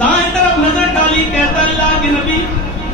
دائیں طرف نظر ڈالی، کہتا اللہ کے نبی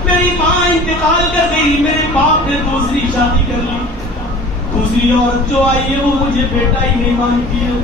میری ماں انتقال کر گئی، میرے باپ نے دوسری شادی کر لی، دوسری عورت جو آئی ہے وہ مجھے بیٹا ہی نہیں مانتی ہے،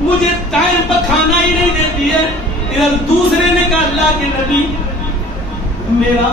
مجھے ٹائم پر کھانا ہی نہیں دیتی ہے۔ ادھر دوسرے نے کہا اللہ کے نبی میرا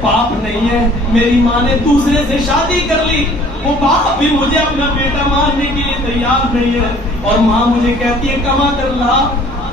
باپ نہیں ہے، میری ماں نے دوسرے سے شادی کر لی، وہ باپ بھی مجھے اپنا بیٹا ماننے کے لیے تیار نہیں ہے، اور ماں مجھے کہتی ہے کما کر لا،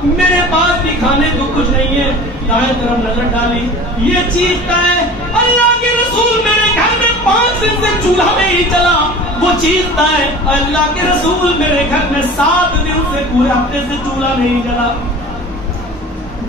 میرے پاس بھی کھانے کو کچھ نہیں ہے۔ دائیں طرف نظر ڈالی، یہ چیختا ہے اللہ کے رسول میرے گھر میں 5 دن سے چولہا نہیں چلا، وہ چیختا ہے اللہ کے رسول میرے گھر میں 7 دن سے پورے ہفتے سے چولہا نہیں چلا۔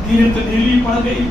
گرفت ڈھیلی پڑ گئی،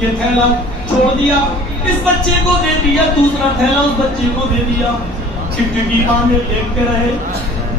یہ تھیلا چھوڑ دیا، اس بچے کو دے دیا، دوسرا تھیلا اس بچے کو دے دیا۔ ٹکٹکی باندھے دیکھتے رہے،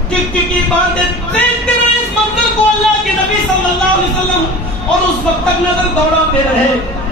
ٹکٹکی باندھے دیکھتے رہے اس منظر کو اللہ کے نبی صلی اللہ علیہ وسلم، اور اس وقت تک نظر دوڑاتے رہے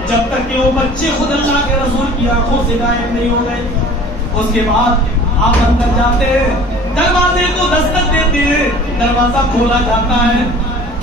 جب تک کہ وہ بچے خود اللہ کے رسول کی آنکھوں سے غائب نہیں ہو گئے۔ اس کے بعد آپ اندر جاتے ہیں، دروازے کو دستک دیتے ہیں، دروازہ کھولا جاتا ہے۔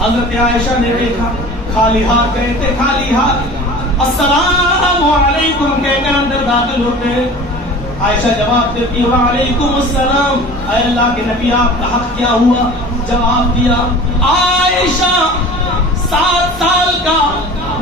حضرت عائشہ نے دیکھا خالی ہاتھ گئے تھے، خالی ہاتھ، السلام علیکم کہہ کر اندر داخل ہوتے ہیں۔ عائشہ جواب دیتی ہے وعلیکم السلام، اے اللہ کے نبی آپ کا حق کیا ہوا؟ جواب دیا عائشہ 7 سال کا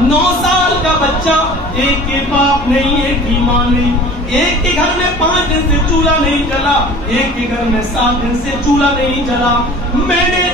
9 سال کا بچہ، ایک کے باپ نہیں ایک کی ماں نہیں، ایک کے گھر میں 5 دن سے چولہا نہیں چلا، ایک کے گھر میں 7 دن سے چولہا نہیں چلا، میں نے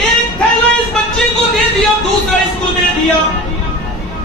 ایک تھیلا اس بچے کو دے دیا، دوسرا اس کو دے دیا۔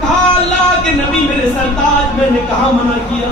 کہا اللہ کے نبی میرے سرتاج میں نے کہاں منع کیا،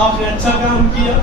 آپ نے اچھا کام کیا،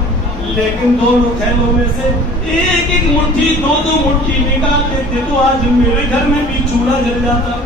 لیکن دونوں تھیلوں میں سے ایک ایک مٹھی 2-2 مٹھی نکالتے تھے تو آج میرے گھر میں بھی چولہا جل جاتا،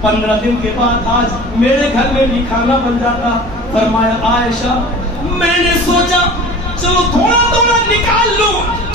15 دن کے بعد آج میرے گھر میں بھی کھانا بن جاتا۔ فرمایا عائشہ میں نے سوچا چلو تھوڑا تھوڑا نکال لوں،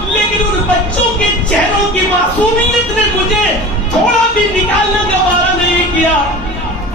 لیکن ان بچوں کے چہروں کی معصومیت نے مجھے تھوڑا بھی نکالنا کا وعدہ نہیں کیا،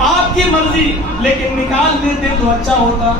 آپ کی مرضی، لیکن نکال دیتے تو اچھا ہوتا۔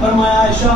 فرمایا عائشہ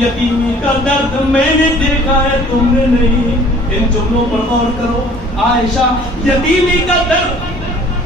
یتیمی کا درد میں نے دیکھا ہے تم نے نہیں. ان جملوں پر غور کرو. عائشہ یتیمی کا درد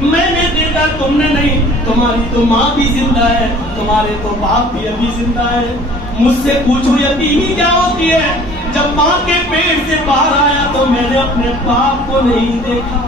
میں نے دیکھا تم نے نہیں. تمہاری تو ماں بھی زندہ ہے, تمہارے تو باپ بھی ابھی زندہ ہے. مجھ سے پوچھو یتیمی کیا ہوتی ہے. جب ماں کے پیٹ سے باہر آیا تو میں نے اپنے باپ کو نہیں دیکھا.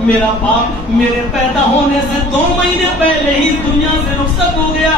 میرا باپ میرے پیدا ہونے سے 2 مہینے پہلے ہی دنیا سے رخصت ہو گیا.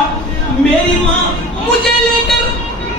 میری ماں مجھے لے کر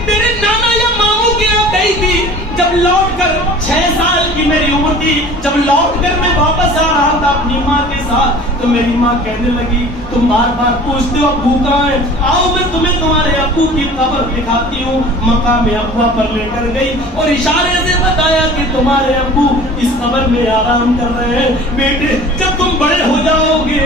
میرے نانا یا ماموں کے یہاں گئی تھی. جب لوٹ کر 6 سال کی میری عمر تھی, جب لوٹ کر میں واپس آ رہا تھا اپنی ماں کے ساتھ, تو میری ماں کہنے لگی تم بار بار پوچھتے ہو ابو کہاں ہے, آؤ میں تمہیں تمہارے ابو کی قبر دکھاتی ہوں. مقام ابوا پر لے کر گئی اور اشارے سے بتایا کہ تمہارے ابو اس قبر میں آرام کر رہے ہیں. بیٹے جب تم بڑے ہو جاؤ گے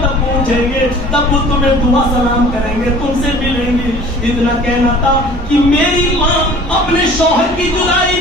تب پوچھیں گے, تب وہ تمہیں دعا سلام کریں گے, تم سے ملیں گے. اتنا کہنا تھا کہ میری ماں اپنے شوہر کی جدائی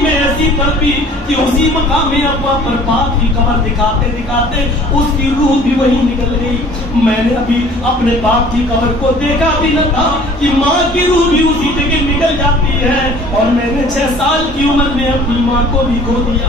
میں ایسی تڑپی کہ اسی مقام ابوا پر باپ کی قبر دکھاتے دکھاتے اس کی روح بھی وہی نکل گئی. میں نے ابھی اپنے باپ کی قبر کو دیکھا بھی نہ تھا کہ ماں کی روح بھی اسی جگہ نکل جاتی ہے, اور میں نے 6 سال کی عمر میں اپنی ماں کو بھی کھو دیا.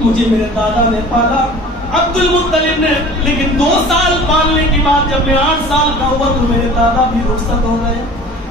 مجھے میرے دادا نے پالا, عبد المطلب نے, لیکن 2 سال پالنے کے بعد جب میں 8 سال کا ہوا تو میرے دادا بھی رخصت ہو گئے.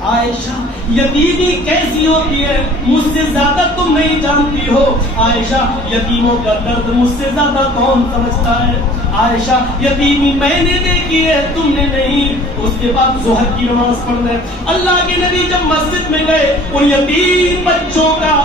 عائشہ یتیمی کیسی ہوتی ہے مجھ سے زیادہ تم نہیں جانتی ہو. عائشہ یتیموں کا درد مجھ سے زیادہ کون سمجھتا ہے. عائشہ یتیمی میں نے دیکھی ہے تم نے نہیں. اس کے بعد ظہر کی نماز پڑھنے اللہ کے نبی جب مسجد میں گئے, ان یتیم بچوں کا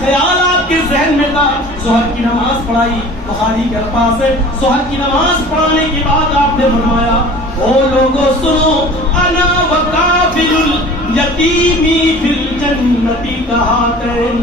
خیال آپ کے ذہن میں تھا. ظہر کی نماز پڑھائی, بخاری کے الفاظ ہے, ظہر کی نماز پڑھانے کے بعد آپ نے فرمایا او لوگوں سنو, انا وکافل الیتیمی فی الجنت کہاتین,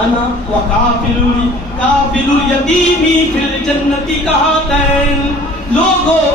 انا وکافل الیتیمی فی الجنت کہاتین. لوگوں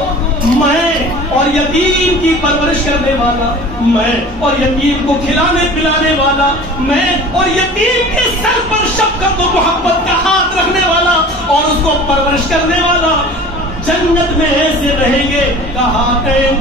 میں اور یتیم کی پرورش کرنے والا, میں اور یتیم کو کھلانے پلانے والا, میں اور یتیم کے سر پر شفقت و محبت کا ہاتھ رکھنے والا اور اس کو پرورش کرنے والا جنت میں ایسے رہیں گے کہا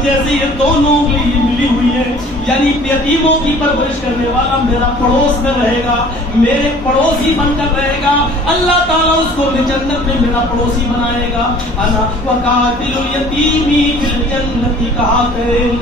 جیسے یہ دونوں ملی ہوئی ہیں. یعنی یتیموں کی پرورش کرنے والا میرا پڑوس میں رہے گا, میرے پڑوسی بن کر رہے گا. اللہ تعالیٰ اس کو جنت میں میرا پڑوسی بنائے گا. انا وقاتل الیتیمی فی الجنت کہاتین.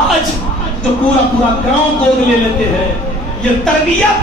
آج جو پورا گاؤں گود لے لیتے ہیں, یہ تربیت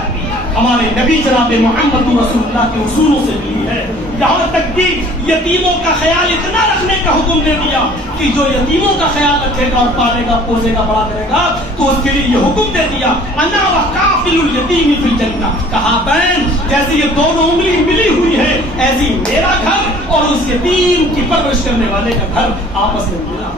ہمارے نبی جناب محمد رسول اللہ کے اصولوں سے ملی ہے. یہاں تک کہ یتیموں کا خیال اتنا رکھنے کا حکم دے دیا کہ جو یتیموں کا خیال رکھے گا اور پالے گا پوسے گا بڑا کرے گا تو اس کے لیے یہ حکم دے دیا انا وکافل الیتیم فی الجنہ. کہا بین جیسے یہ دونوں انگلی ملی ہوئی ہے ایسی میرا گھر اور اس یتیم کی پرورش کرنے والے کا گھر آپس میں ملا.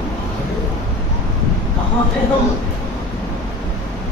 کہاں ہے ہم؟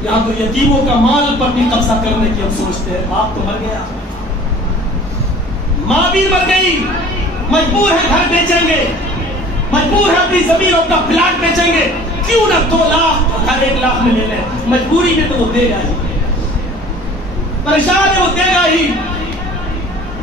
یہاں تو یتیموں کا مال پر بھی قبضہ کرنے کی ہم سوچتے ہیں. باپ تو مر گیا, ماں بھی مر گئی, مجبور ہے گھر بیچیں گے, مجبور ہے اپنی زمین اور اپنا پلاٹ بیچیں گے, کیوں نہ 2 لاکھ گھر 1 لاکھ میں لے لیں. مجبوری میں تو وہ دے گا ہی, پریشان ہے وہ دے گا ہی.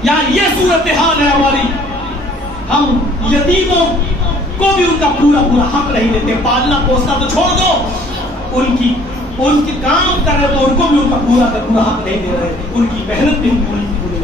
یہاں یہ صورتحال ہے ہماری. ہم یتیموں کو بھی ان کا پورا حق نہیں دیتے. پالنا پوسنا تو چھوڑ دو, ان کی کام کر رہے تو ان کو بھی ان کا پورا حق نہیں دے رہے. ان کی محنت بھی پوری نہیں دے.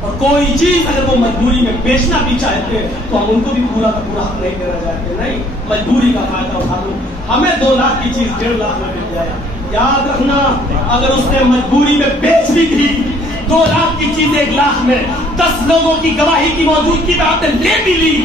اور کوئی چیز اگر وہ مجبوری میں بیچنا بھی چاہتے تو ہم ان کو بھی پورا حق نہیں دینا چاہتے. نہیں, مجبوری کا فائدہ اٹھا لو. ہمیں 2 لاکھ کی چیز 1.5 لاکھ میں مل جائے. یاد رکھنا اگر اس نے مجبوری میں بیچ بھی دی 2 لاکھ کی چیز 1 لاکھ میں, 10 لوگوں کی گواہی کی موجودگی میں آپ نے لے بھی لی,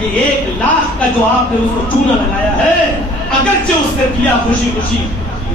یہ 1 لاکھ کا جو آپ نے اس کو چونا لگایا ہے اگرچہ اس نے دیا خوشی خوشی,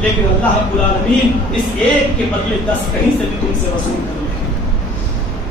لیکن اللہ رب العالمین اس 1 کے بدلے 10 کہیں سے بھی تم سے وصول کریں.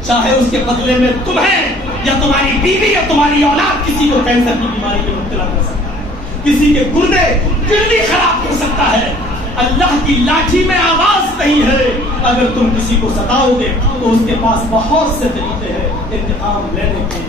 چاہے اس کے بدلے میں تمہیں یا تمہاری بیوی یا تمہاری اولاد کسی کو کینسر کی بیماری میں مبتلا کر سکتا ہے, کسی کے گردے کڈنی خراب کر سکتا ہے. اللہ کی لاٹھی میں آواز نہیں ہے. اگر تم کسی کو ستاؤ گے تو اس کے پاس بہت سے طریقے ہیں انتقام لینے کے.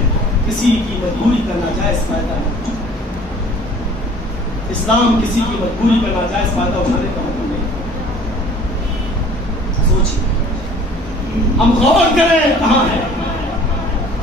کسی کی مجبوری کا ناجائز فائدہ نہیں. اسلام کسی کی مجبوری کا ناجائز فائدہ اٹھانے کا حکم نہیں. سوچیے, ہم غور کریں کہاں ہے.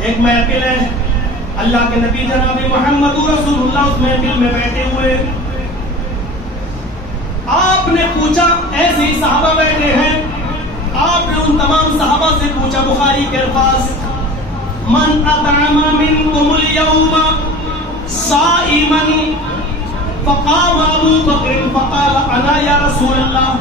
ایک محفل ہے, اللہ کے نبی جناب محمد رسول اللہ اس محفل میں بیٹھے ہوئے, آپ نے پوچھا، ایسے ہی صحابہ بیٹھے ہیں، آپ نے ان تمام صحابہ سے پوچھا، بخاری کے الفاظ، من اطعم منکم اليوم صائما فقام ابو بکر فقال انا یا رسول اللہ.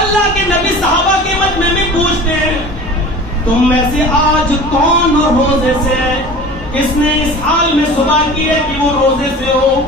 اللہ کے نبی صحابہ کے مجمع میں پوچھتے ہیں، تم میں سے آج کون روزے سے ہے؟ کس نے اس حال میں صبح کی ہے کہ وہ روزے سے ہو،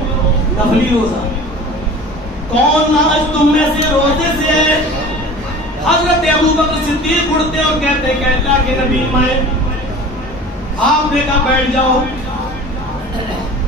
نفلی روزہ؟ کون آج تم میں سے روزے سے ہے؟ حضرت ابو بکر صدیق اٹھتے اور کہتے کہ اللہ کے نبی میں. آپ نے کہا بیٹھ جاؤ.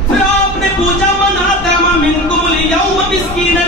پھر آپ نے پوچھا، من اطعم منکم اليوم مسکینا،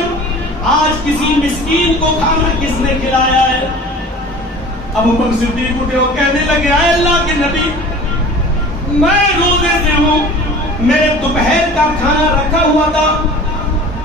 آج کسی مسکین کو کھانا کس نے کھلایا ہے؟ ابو بکر صدیق اٹھے اور کہنے لگے، اے اللہ کے نبی، میں روزے سے ہوں، میرے دوپہر کا کھانا رکھا ہوا تھا،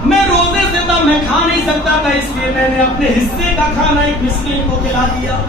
میں روزے سے تھا، میں کھا نہیں سکتا تھا، اس لیے میں نے اپنے حصے کا کھانا ایک مسکین کو کھلا دیا.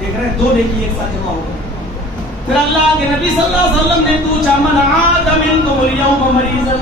دیکھ رہے ہیں، دو نیکی ایک ساتھ جمع ہو گئے. پھر اللہ کے نبی صلی اللہ علیہ وسلم نے پوچھا، من عاد منکم اليوم مریضا،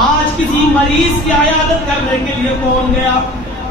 آج کسی مریض کی عیادت کرنے کے لیے کون گیا؟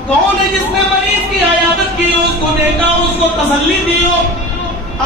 کون ہے جس نے مریض کی عیادت کی، اس کو دیکھا، اس کو تسلی دی ہو؟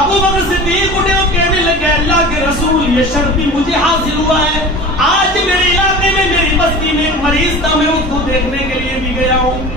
ابو بکر صدیق اٹھے اور کہنے لگے، اللہ کے رسول، یہ شرف بھی مجھے حاصل ہوا ہے، آج میرے علاقے میں میری بستی میں ایک مریض تھا، میں اس کو دیکھنے کے لیے بھی گیا ہوں،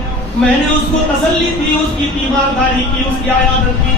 میں نے اس کو تسلی دی، اس کی تیمارداری کی، اس کی عیادت کی.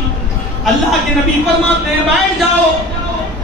اللہ کے نبی فرماتے ہیں، بیٹھ جاؤ.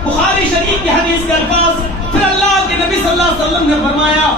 بخاری شریف کی حدیث کے الفاظ. پھر اللہ کے نبی صلی اللہ علیہ وسلم نے فرمایا،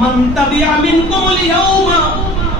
من تبع منکم اليوم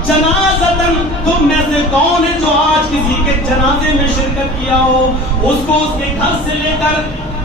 جنازۃ، تم میں سے کون ہے جو آج کسی کے جنازے میں شرکت کیا ہو، اس کو اس کے گھر سے لے کر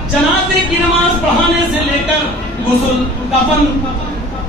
جنازے کی نماز پڑھانے سے لے کر غسل، کفن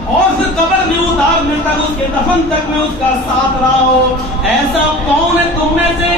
اور پھر قبر میں اتارنے تک، اس کے دفن تک میں اس کا ساتھ رہا ہو؟ ایسا کون ہے تم میں سے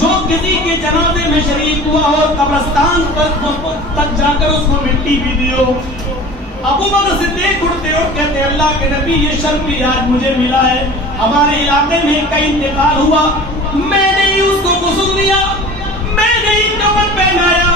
جو کسی کے جنازے میں شریک ہوا ہو، قبرستان تک جا کر اس کو مٹی بھی دی ہو؟ ابو بکر صدیق اٹھتے اور کہتے، اللہ کے نبی، یہ شرف بھی آج مجھے ملا ہے، ہمارے علاقے میں کا انتقال ہوا، میں نے ہی اس کو غسل دیا، میں نے ہی کفن پہنایا،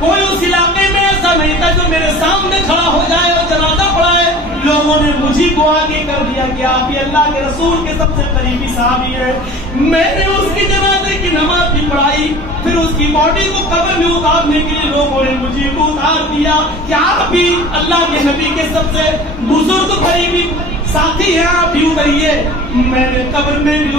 کوئی اس علاقے میں ایسا نہیں تھا جو میرے سامنے کھڑا ہو جائے اور جنازہ پڑھائے. لوگوں نے مجھے کو آگے کر دیا کہ آپ یہ اللہ کے رسول کے سب سے قریبی صحابی ہیں. میں نے اس کی جنازے کی نماز بھی پڑھائی، پھر اس کی باڈی کو قبر میں اتارنے کے لیے لوگوں نے مجھے کو اتار دیا کہ آپ بھی اللہ کے نبی کے سب سے بزرگ قریبی ساتھی ہیں، آپ بھی اتریے. میں نے قبر میں بھی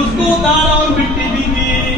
اس کو اتارا اور مٹی بھی دی،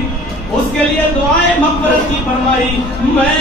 اس کے لیے دعائیں مغفرت کی فرمائی. میں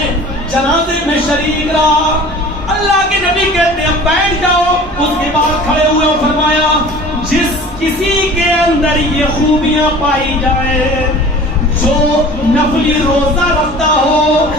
جنازے میں شریک رہا. اللہ کے نبی کہتے ہیں، بیٹھ جاؤ. اس کے بعد کھڑے ہوئے اور فرمایا، جس کسی کے اندر یہ خوبیاں پائی جائے، جو نفلی روزہ رکھتا ہو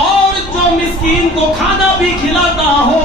اور جو مسکین کو کھانا بھی کھلاتا ہو،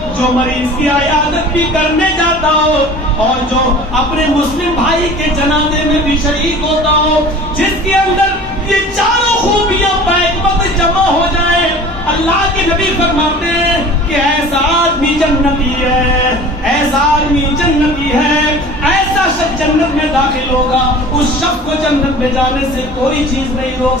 جو مریض کی عیادت بھی کرنے جاتا ہو اور جو اپنے مسلم بھائی کے جنازے میں بھی شریک ہوتا ہو، جس کے اندر یہ چاروں خوبیاں بیک وقت جمع ہو جائے، اللہ کے نبی فرماتے ہیں کہ ایسا آدمی جنتی ہے، ایسا آدمی جنتی ہے، ایسا شخص جنت میں داخل ہوگا، اس شخص کو جنت میں جانے سے کوئی چیز نہیں روک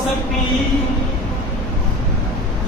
سکتی.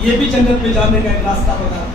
یہ بھی جنت میں جانے کا ایک راستہ بتا.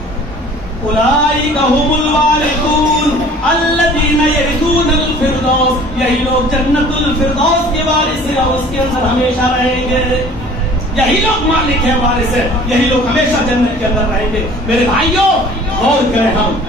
اولئک هم الوارثون الذین یرثون الفردوس، یہی لوگ جنت الفردوس کے وارث ہیں اور اس کے اندر ہمیشہ رہیں گے. یہی لوگ مالک ہیں، وارث ہیں، یہی لوگ ہمیشہ جنت کے اندر رہیں گے. میرے بھائیوں، غور کریں، ہم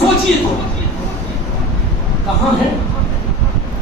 سوچیے تو کہاں ہے؟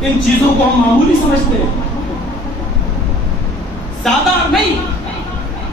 ان چیزوں کو ہم معمولی سمجھتے ہیں، زیادہ نہیں.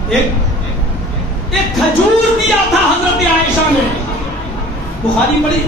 ایک کھجور دیا تھا حضرت عائشہ نے، بخاری پڑھی.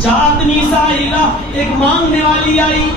جاتنی سائلہ، ایک مانگنے والی آئی،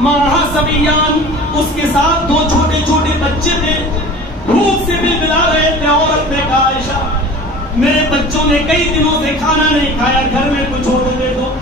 مارہا سبیان، اس کے ساتھ دو چھوٹے چھوٹے بچے تھے، بھوک سے بلبلا رہے تھے. عورت نے کہا، عائشہ، میرے بچوں نے کئی دنوں سے کھانا نہیں کھایا، گھر میں کچھ اور دے دو.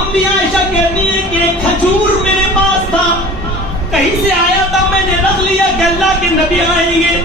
امی عائشہ کہتی ہے کہ ایک کھجور میرے پاس تھا، کہیں سے آیا تھا، میں نے رکھ لیا کہ اللہ کے نبی آئیں گے،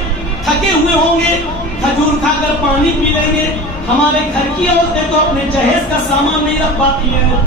تھکے ہوئے ہوں گے، کھجور کھا کر پانی پی لیں گے. ہمارے گھر کی عورتیں تو اپنے جہیز کا سامان نہیں رکھ پاتی ہیں،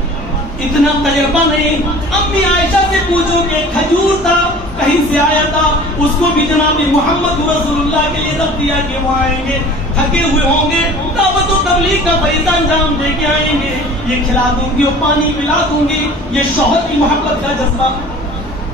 اتنا تجربہ نہیں. امی عائشہ سے پوچھو کہ کھجور تھا، کہیں سے آیا تھا، اس کو بھی جناب محمد رسول اللہ کے لیے رکھ دیا کہ وہ آئیں گے. تھکے ہوئے ہوں گے، دعوت و تبلیغ کا فریضہ انجام دے کے آئیں گے، یہ کھلا دوں گی اور پانی پلا دوں گی، یہ شوہر کی محبت کا جذبہ۔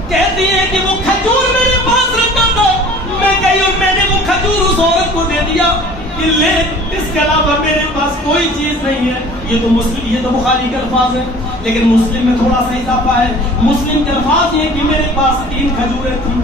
کہتی ہے کہ وہ کھجور میرے پاس رکھا تھا، میں گئی اور میں نے وہ کھجور اس عورت کو دے دیا کہ لے، اس کے علاوہ میرے پاس کوئی چیز نہیں ہے۔ یہ تو بخاری کے الفاظ ہیں، لیکن مسلم میں تھوڑا سا اضافہ ہے۔ مسلم کے الفاظ یہ کہ میرے پاس 3 کھجوریں تھیں،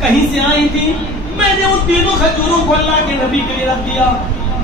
کہیں سے آئی تھی، میں نے ان تینوں کھجوروں کو اللہ کے نبی کے لیے رکھ دیا۔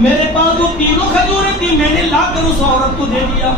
میرے پاس وہ تینوں کھجوریں تھیں، میں نے لا کر اس عورت کو دے دیا۔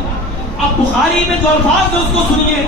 اب بخاری میں جو الفاظ ہے اس کو سنیے،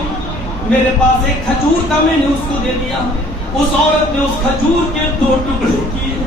میرے پاس 1 کھجور تھا، میں نے اس کو دے دیا۔ اس عورت نے اس کھجور کے 2 ٹکڑے کیے،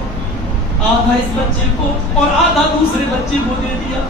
آدھا اس بچے کو اور آدھا دوسرے بچے کو دے دیا۔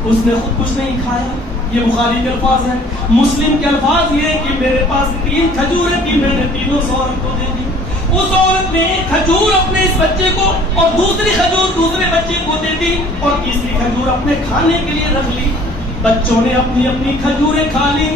اس نے خود کچھ نہیں کھایا۔ یہ بخاری کے الفاظ ہیں۔ مسلم کے الفاظ یہ کہ میرے پاس 3 کھجوریں تھی، میں نے تینوں اس عورت کو دے دی۔ اس عورت نے 1 کھجور اپنے اس بچے کو اور دوسری کھجور دوسرے بچے کو دے دی اور تیسری کھجور اپنے کھانے کے لیے رکھ لی۔ بچوں نے اپنی اپنی کھجوریں کھا لی۔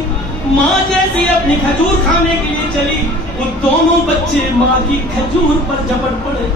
ماں جیسی اپنی کھجور کھانے کے لیے چلی، وہ دونوں بچے ماں کی کھجور پر جھپٹ پڑے۔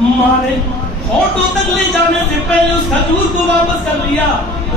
ماں نے ہونٹوں تک لے جانے سے پہلے اس کھجور کو واپس کر لیا۔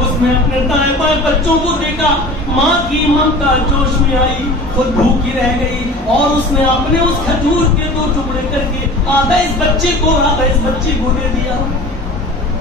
اس نے اپنے دائیں بائیں بچوں کو دیکھا، ماں کی ممتا جوش میں آئی، خود بھوکی رہ گئی اور اس نے اپنے اس کھجور کے 2 ٹکڑے کر کے آدھا اس بچے کو اور آدھا اس بچے کو دے دیا۔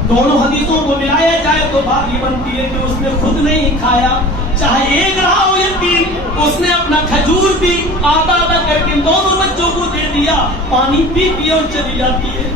دونوں حدیثوں کو ملایا جائے تو بات یہ بنتی ہے کہ اس نے خود نہیں کھایا، چاہے 1 رہا ہو یا 3، اس نے اپنا کھجور بھی آدھا آدھا کر کے دونوں بچوں کو دے دیا، پانی پی پی اور چلی جاتی ہے۔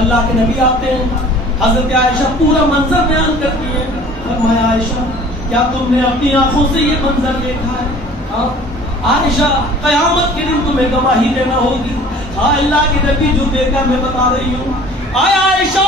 اللہ کے نبی آتے ہیں، حضرت عائشہ پورا منظر بیان کرتی ہے۔ فرمایا عائشہ کیا تم نے اپنی آنکھوں سے یہ منظر دیکھا ہے؟ ہاں عائشہ قیامت کے دن تمہیں گواہی دینا ہوگی۔ ہاں اللہ کے نبی جو دیکھا میں بتا رہی ہوں۔ آیا عائشہ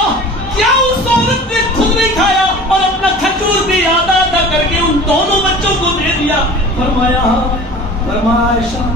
کیا اس عورت نے خود نہیں کھایا اور اپنا کھجور بھی آدھا آدھا کر کے ان دونوں بچوں کو دے دیا؟ فرمایا ہاں۔ فرمایا عائشہ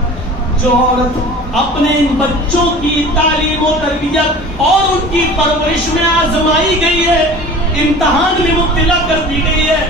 جو عورت اپنے ان بچوں کی تعلیم و تربیت اور ان کی پرورش میں آزمائی گئی ہے، امتحان میں مبتلا کر دی گئی ہے،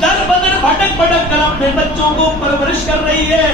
در بدر بھٹک بھٹک کر اپنے بچوں کو پرورش کر رہی ہے،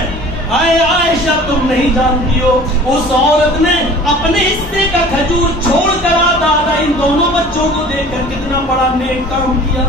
اے عائشہ تم نہیں جانتی ہو اس عورت نے اپنے حصے کا کھجور چھوڑ کر آدھا آدھا ان دونوں بچوں کو دے کر کتنا بڑا نیک کام کیا۔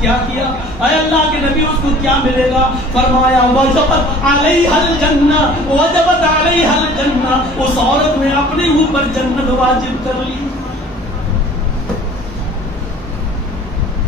کیا کیا؟ اے اللہ کے نبی اس کو کیا ملے گا؟ فرمایا وجبت علیہ الجنہ، وجبت علیہ الجنہ، اس عورت نے اپنے اوپر جنت واجب کر لی۔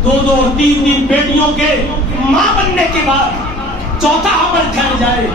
2 اور 3 بیٹیوں کے ماں بننے کے بعد 4تھا حمل ٹھہر جائے،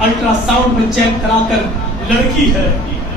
الٹرا ساؤنڈ میں چیک کرا کر لڑکی ہے،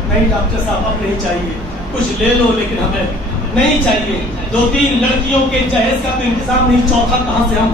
نہیں ڈاکٹر صاحب اب نہیں چاہیے، کچھ لے لو لیکن ہمیں نہیں چاہیے۔ 2-3 لڑکیوں کے جہیز کا تو انتظام نہیں، 4تھا کہاں سے ہم؟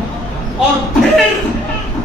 اور پھر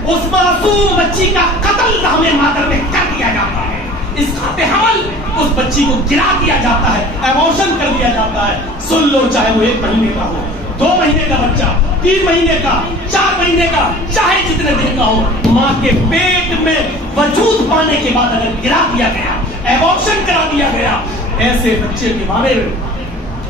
اس معصوم بچی کا قتل ہمیں مادر میں کر دیا جاتا ہے، اس خاطر حمل اس بچی کو گرا دیا جاتا ہے، ایبورشن کر دیا جاتا ہے۔ سن لو چاہے وہ 1 مہینے کا ہو، 2 مہینے کا بچہ، 3 مہینے کا، 4 مہینے کا، چاہے جتنے دن کا ہو، ماں کے پیٹ میں وجود پانے کے بعد اگر گرا دیا گیا، ایبورشن کرا دیا گیا، ایسے بچے کے بارے میں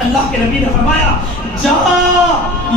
اللہ کے نبی نے فرمایا جا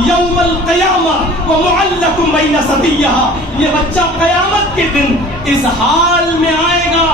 یوم القیامہ ومعلق بین ثدیہا، یہ بچہ قیامت کے دن اس حال میں آئے گا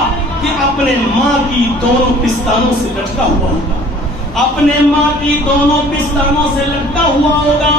کہ اپنے ماں کی دونوں پستانوں سے لٹکا ہوا ہوگا، اپنے ماں کی دونوں پستانوں سے لٹکا ہوا ہوگا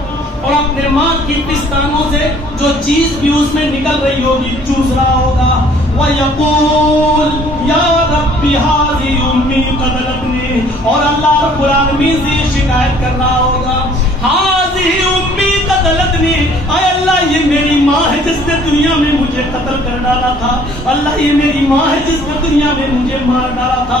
اور اپنے ماں کی پستانوں سے جو چیز بھی اس میں نکل رہی ہوگی چوس رہا ہوگا۔ وَيَقُولُ يَا رَبِّ هَذِهِ أُمِّي قَتَلَتْنِي، اور اللہ رب العالمین سے شکایت کر رہا ہوگا هَذِهِ أُمِّي قَتَلَتْنِي، اے اللہ یہ میری ماں ہے جس نے دنیا میں مجھے قتل کر ڈالا تھا، اللہ یہ میری ماں ہے جس نے دنیا میں مجھے مار ڈالا تھا،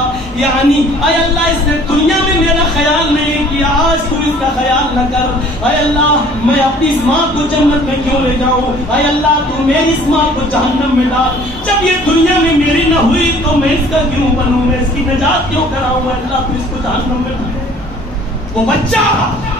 یعنی اے اللہ اس نے دنیا میں میرا خیال نہیں کیا، آج تو اس کا خیال نہ کر، اے اللہ میں اپنی اس ماں کو جنت میں کیوں لے جاؤں، اے اللہ تو میری اس ماں کو جہنم میں ڈال، جب یہ دنیا میں میری نہ ہوئی تو میں اس کا کیوں بنوں، میں اس کی نجات کیوں کراؤں، اللہ تو اس کو جہنم میں ڈالے۔ وہ بچہ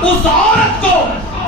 اس عورت کو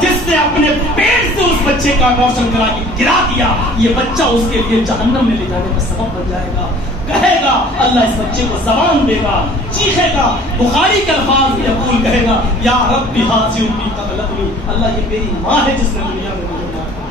جس نے اپنے پیٹ سے اس بچے کا ایبورشن کرا کے گرا دیا، یہ بچہ اس کے لیے جہنم میں لے جانے کا سبب بن جائے گا، کہے گا اللہ اس بچے کو زبان دے گا، چیخے گا، بخاری کے الفاظ میں یقول کہے گا یا رب هذه أمي قتلتني، اللہ یہ میری ماں ہے جس نے دنیا میں مجھے مارا۔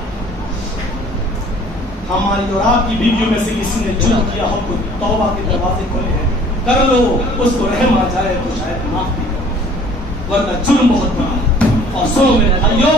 ہماری اور آپ کی بیویوں میں سے کسی نے جرم کیا ہو تو توبہ کے دروازے کھولے ہیں، کر لو، اس کو رحم آ جائے تو شاید معاف بھی کرو، ورنہ جرم بہت بڑا ہے۔ اور سنو میرے بھائیو،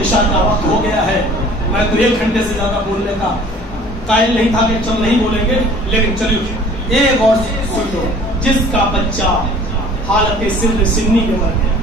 عشاء کا وقت ہو گیا ہے، میں تو 1 گھنٹے سے زیادہ بولنے کا قائل نہیں تھا کہ چل نہیں بولیں گے، لیکن چلیے ایک اور سن لو۔ جس کا بچہ حالت سنی میں مر گیا،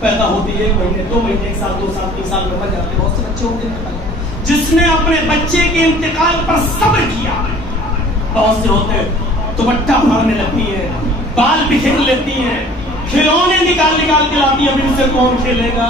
پیدا ہوتی ہے 1 مہینے 2 مہینے 1 سال 2 سال 3 سال میں مر جاتے ہیں، بہت سے بچے ہوتے ہیں، جس نے اپنے بچے کے انتقال پر صبر کیا، بہت سے ہوتے ہیں دوپٹہ پھاڑنے لگتی ہے، بال بکھیر لیتی ہیں، کھلونے نکال کے لاتی ہے، ان سے کون کھیلے گا،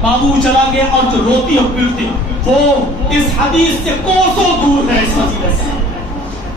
بابو چلا گیا، اور جو روتی اور پیٹتی وہ اس حدیث سے کوسوں دور ہے، اس وجہ سے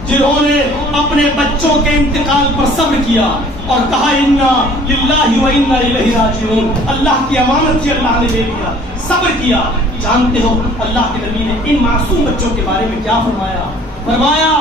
جنہوں نے اپنے بچوں کے انتقال پر صبر کیا اور کہا انا للہ و انا الیہ راجعون، اللہ کی امانت سے اللہ نے دے دیا، صبر کیا۔ جانتے ہو اللہ کے نبی نے ان معصوم بچوں کے بارے میں کیا فرمایا؟ فرمایا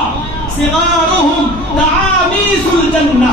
صغارہم تعامیس الجنہ،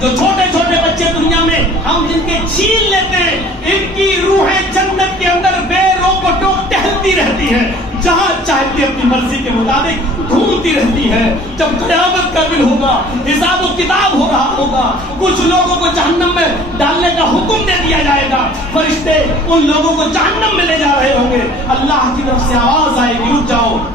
جو چھوٹے چھوٹے بچے دنیا میں ہم جن کے چھین لیتے ہیں، ان کی روحیں جنت کے اندر بے روک و ٹوک ٹہلتی رہتی ہے، جہاں چاہتی اپنی مرضی کے مطابق گھومتی رہتی ہے۔ جب قیامت کا دن ہوگا، حساب و کتاب ہو رہا ہوگا، کچھ لوگوں کو جہنم میں ڈالنے کا حکم دے دیا جائے گا، فرشتے ان لوگوں کو جہنم میں لے جا رہے ہوں گے، اللہ کی طرف سے آواز آئے گی رک جاؤ،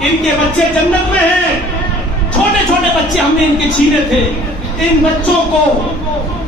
ان کے بچے جنت میں ہیں، چھوٹے چھوٹے بچے ہم نے ان کے چھینے تھے، ان بچوں کو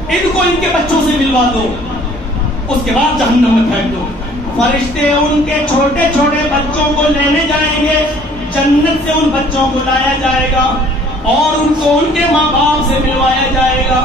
ان کے بچوں سے ملوا دو، اس کے بعد جہنم میں پھینک دو۔ فرشتے ان کے چھوٹے چھوٹے بچوں کو لینے جائیں گے، جنت سے ان بچوں کو لایا جائے گا اور ان کو ان کے ماں باپ سے ملوایا جائے گا۔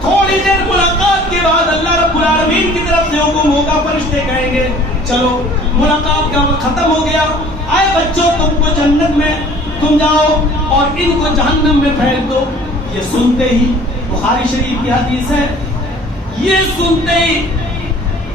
تھوڑی دیر ملاقات کے بعد اللہ رب العالمین کی طرف سے حکم ہوگا، فرشتے کہیں گے چلو ملاقات کا وقت ختم ہو گیا، آئے بچوں تم کو جنت میں تم جاؤ اور ان کو جہنم میں پھینک دو۔ یہ سنتے ہی بخاری شریف کی حدیث ہے، یہ سنتے ہی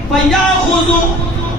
فَيَأْخُذُ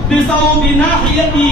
بِثَوْبِ نَاحِيَتِهِ،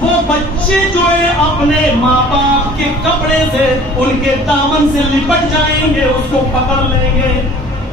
وہ بچے جو ہے اپنے ماں باپ کے کپڑے سے ان کے دامن سے لپٹ جائیں گے، اس کو پکڑ لیں گے،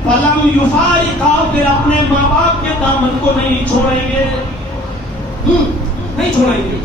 فَلَمْ يُفَارِقَهُ، پھر اپنے ماں باپ کے دامن کو نہیں چھوڑیں گے، نہیں چھوڑیں گے۔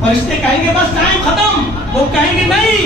فرشتے کہیں گے بس ٹائم ختم، وہ کہیں گے نہیں،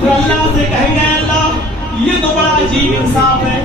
پھر اللہ سے کہیں گے اللہ یہ تو بڑا عجیب انصاف ہے،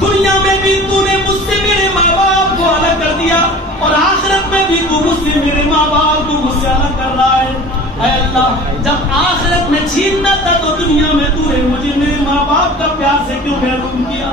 دنیا میں بھی تو نے مجھ سے میرے ماں باپ کو الگ کر دیا اور آخرت میں بھی تو مجھ سے میرے ماں باپ کو مجھ سے الگ کر رہا ہے، اے اللہ جب آخرت میں چھیننا تھا تو دنیا میں تو نے مجھے میرے ماں باپ کا پیار سے کیوں محروم کیا؟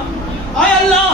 اے اللہ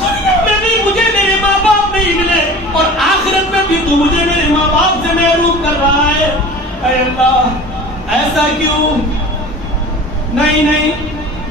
دنیا میں بھی مجھے میرے ماں باپ نہیں ملے اور آخرت میں بھی تو مجھے میرے ماں باپ سے محروم کر رہا ہے، اے اللہ ایسا کیوں؟ نہیں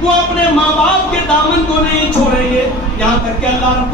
وہ اپنے ماں باپ کے دامن کو نہیں چھوڑیں گے، یہاں تک کہ اللہ رب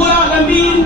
العالمین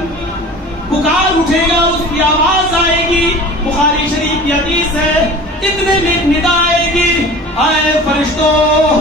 پکار اٹھے گا، اس کی آواز آئے گی، بخاری شریف کی حدیث ہے، اتنے میں ایک ندا آئے گی، اے فرشتوں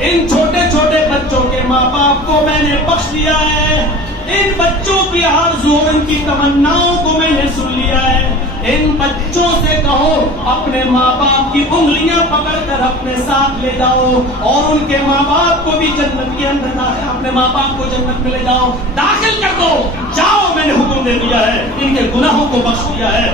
ان چھوٹے چھوٹے بچوں کے ماں باپ کو میں نے بخش دیا ہے، ان بچوں کی آرزو ان کی تمناؤں کو میں نے سن لیا ہے، ان بچوں سے کہو اپنے ماں باپ کی انگلیاں پکڑ کر اپنے ساتھ لے جاؤ اور ان کے ماں باپ کو بھی جنت کے اندر اپنے ماں باپ کو جنت میں لے جاؤ، داخل کر دو، جاؤ میں نے حکم دے دیا ہے، ان کے گناہوں کو بخش دیا ہے،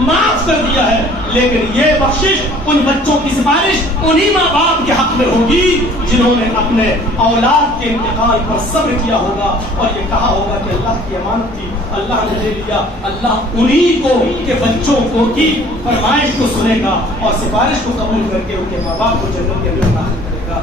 معاف کر دیا ہے، لیکن یہ بخشش ان بچوں کی سفارش انہی ماں باپ کے حق میں ہوگی جنہوں نے اپنے اولاد کے انتقال پر صبر کیا ہوگا اور یہ کہا ہوگا کہ اللہ کی امانت تھی، اللہ نے لے لیا، اللہ انہی کو کے بچوں کو کی فرمائش کو سنے گا اور سفارش کو قبول کر کے ان کے ماں باپ کو جنت کے اندر داخل کرے گا۔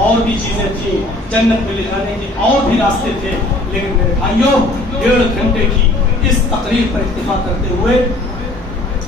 اور بھی چیزیں تھیں جنت میں لے جانے کی، اور بھی راستے تھے، لیکن میرے بھائیوں 1.5 گھنٹے کی اس تقریر پر اکتفا کرتے ہوئے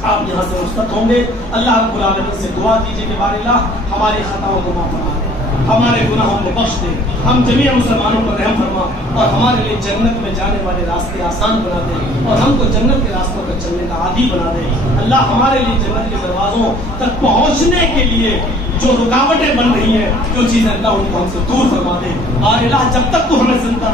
آپ یہاں سے رخصت ہوں گے۔ اللہ رب العالمین سے دعا کیجیے کہ بار اللہ ہماری خطاؤں کو معاف فرما دے، ہمارے گناہوں کو بخش دے، ہم جميع مسلمانوں پر رحم فرما اور ہمارے لیے جنت میں جانے والے راستے آسان بنا دے اور ہم کو جنت کے راستوں پر چلنے کا عادی بنا دے۔ اللہ ہمارے لیے جنت کے دروازوں تک پہنچنے کے لیے جو رکاوٹیں بن رہی ہیں، جو چیزیں اللہ ان کو ہم سے دور فرما دے، اور اللہ جب تک تو ہمیں زندہ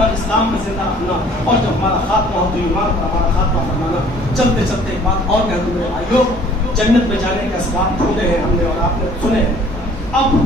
رکھ، اسلام میں زندہ رکھنا، اور جب ہمارا خاتمہ ہو تو ایمان پر ہمارا خاتمہ فرمانا۔ چلتے چلتے ایک بات اور کہہ دوں میرے بھائیوں، جنت میں جانے کے اسباب ڈھونڈے ہیں ہم نے اور آپ نے سنے، اب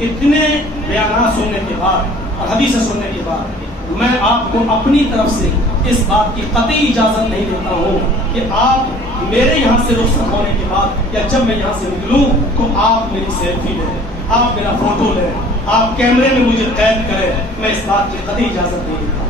اتنے بیانات سننے کے بعد اور حدیثیں سننے کے بعد میں آپ کو اپنی طرف سے اس بات کی قطعی اجازت نہیں دیتا ہوں کہ آپ میرے یہاں سے رخصت ہونے کے بعد یا جب میں یہاں سے نکلوں تو آپ میری سیلفی لیں، آپ میرا فوٹو لیں، آپ کیمرے میں مجھے قید کریں. میں اس بات کی قطعی اجازت نہیں دیتا.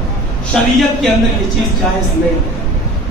شریعت کے اندر یہ چیز جائز نہیں ہے.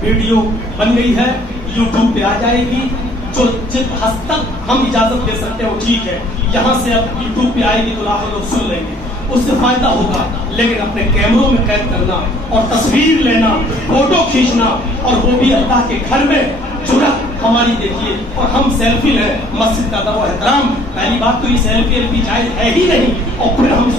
ویڈیو بن گئی ہے، یوٹیوب پہ آ جائے گی، جو جس حد تک ہم اجازت دے سکتے ہیں وہ ٹھیک ہے. یہاں سے اب یوٹیوب پہ آئے گی تو لاکھوں لوگ سن لیں گے، اس سے فائدہ ہوگا. لیکن اپنے کیمروں میں قید کرنا اور تصویر لینا، فوٹو کھینچنا، اور وہ بھی اللہ کے گھر میں، جرأت ہماری دیکھیے. اور ہم سیلفی لیں، مسجد کا ادب و احترام. پہلی بات تو یہ سیلفی جائز ہے ہی نہیں، اور پھر ہم اس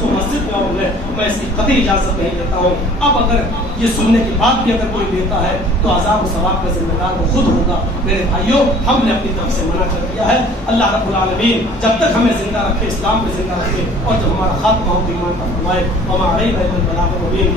کو مسجد میں اور لیں، میں اس کی قطعی اجازت نہیں دیتا ہوں. اب اگر یہ سننے کے بعد بھی اگر کوئی دیتا ہے تو عذاب و ثواب کا ذمہ دار وہ خود ہوگا. میرے بھائیوں، ہم نے اپنی طرف سے منع کر دیا ہے. اللہ رب العالمین جب تک ہمیں زندہ رکھے، اسلام پہ زندہ رکھے، اور جب ہمارا خاتمہ ہو تو ایمان پر فرمائے. وما علینا الا البلاغ المبین.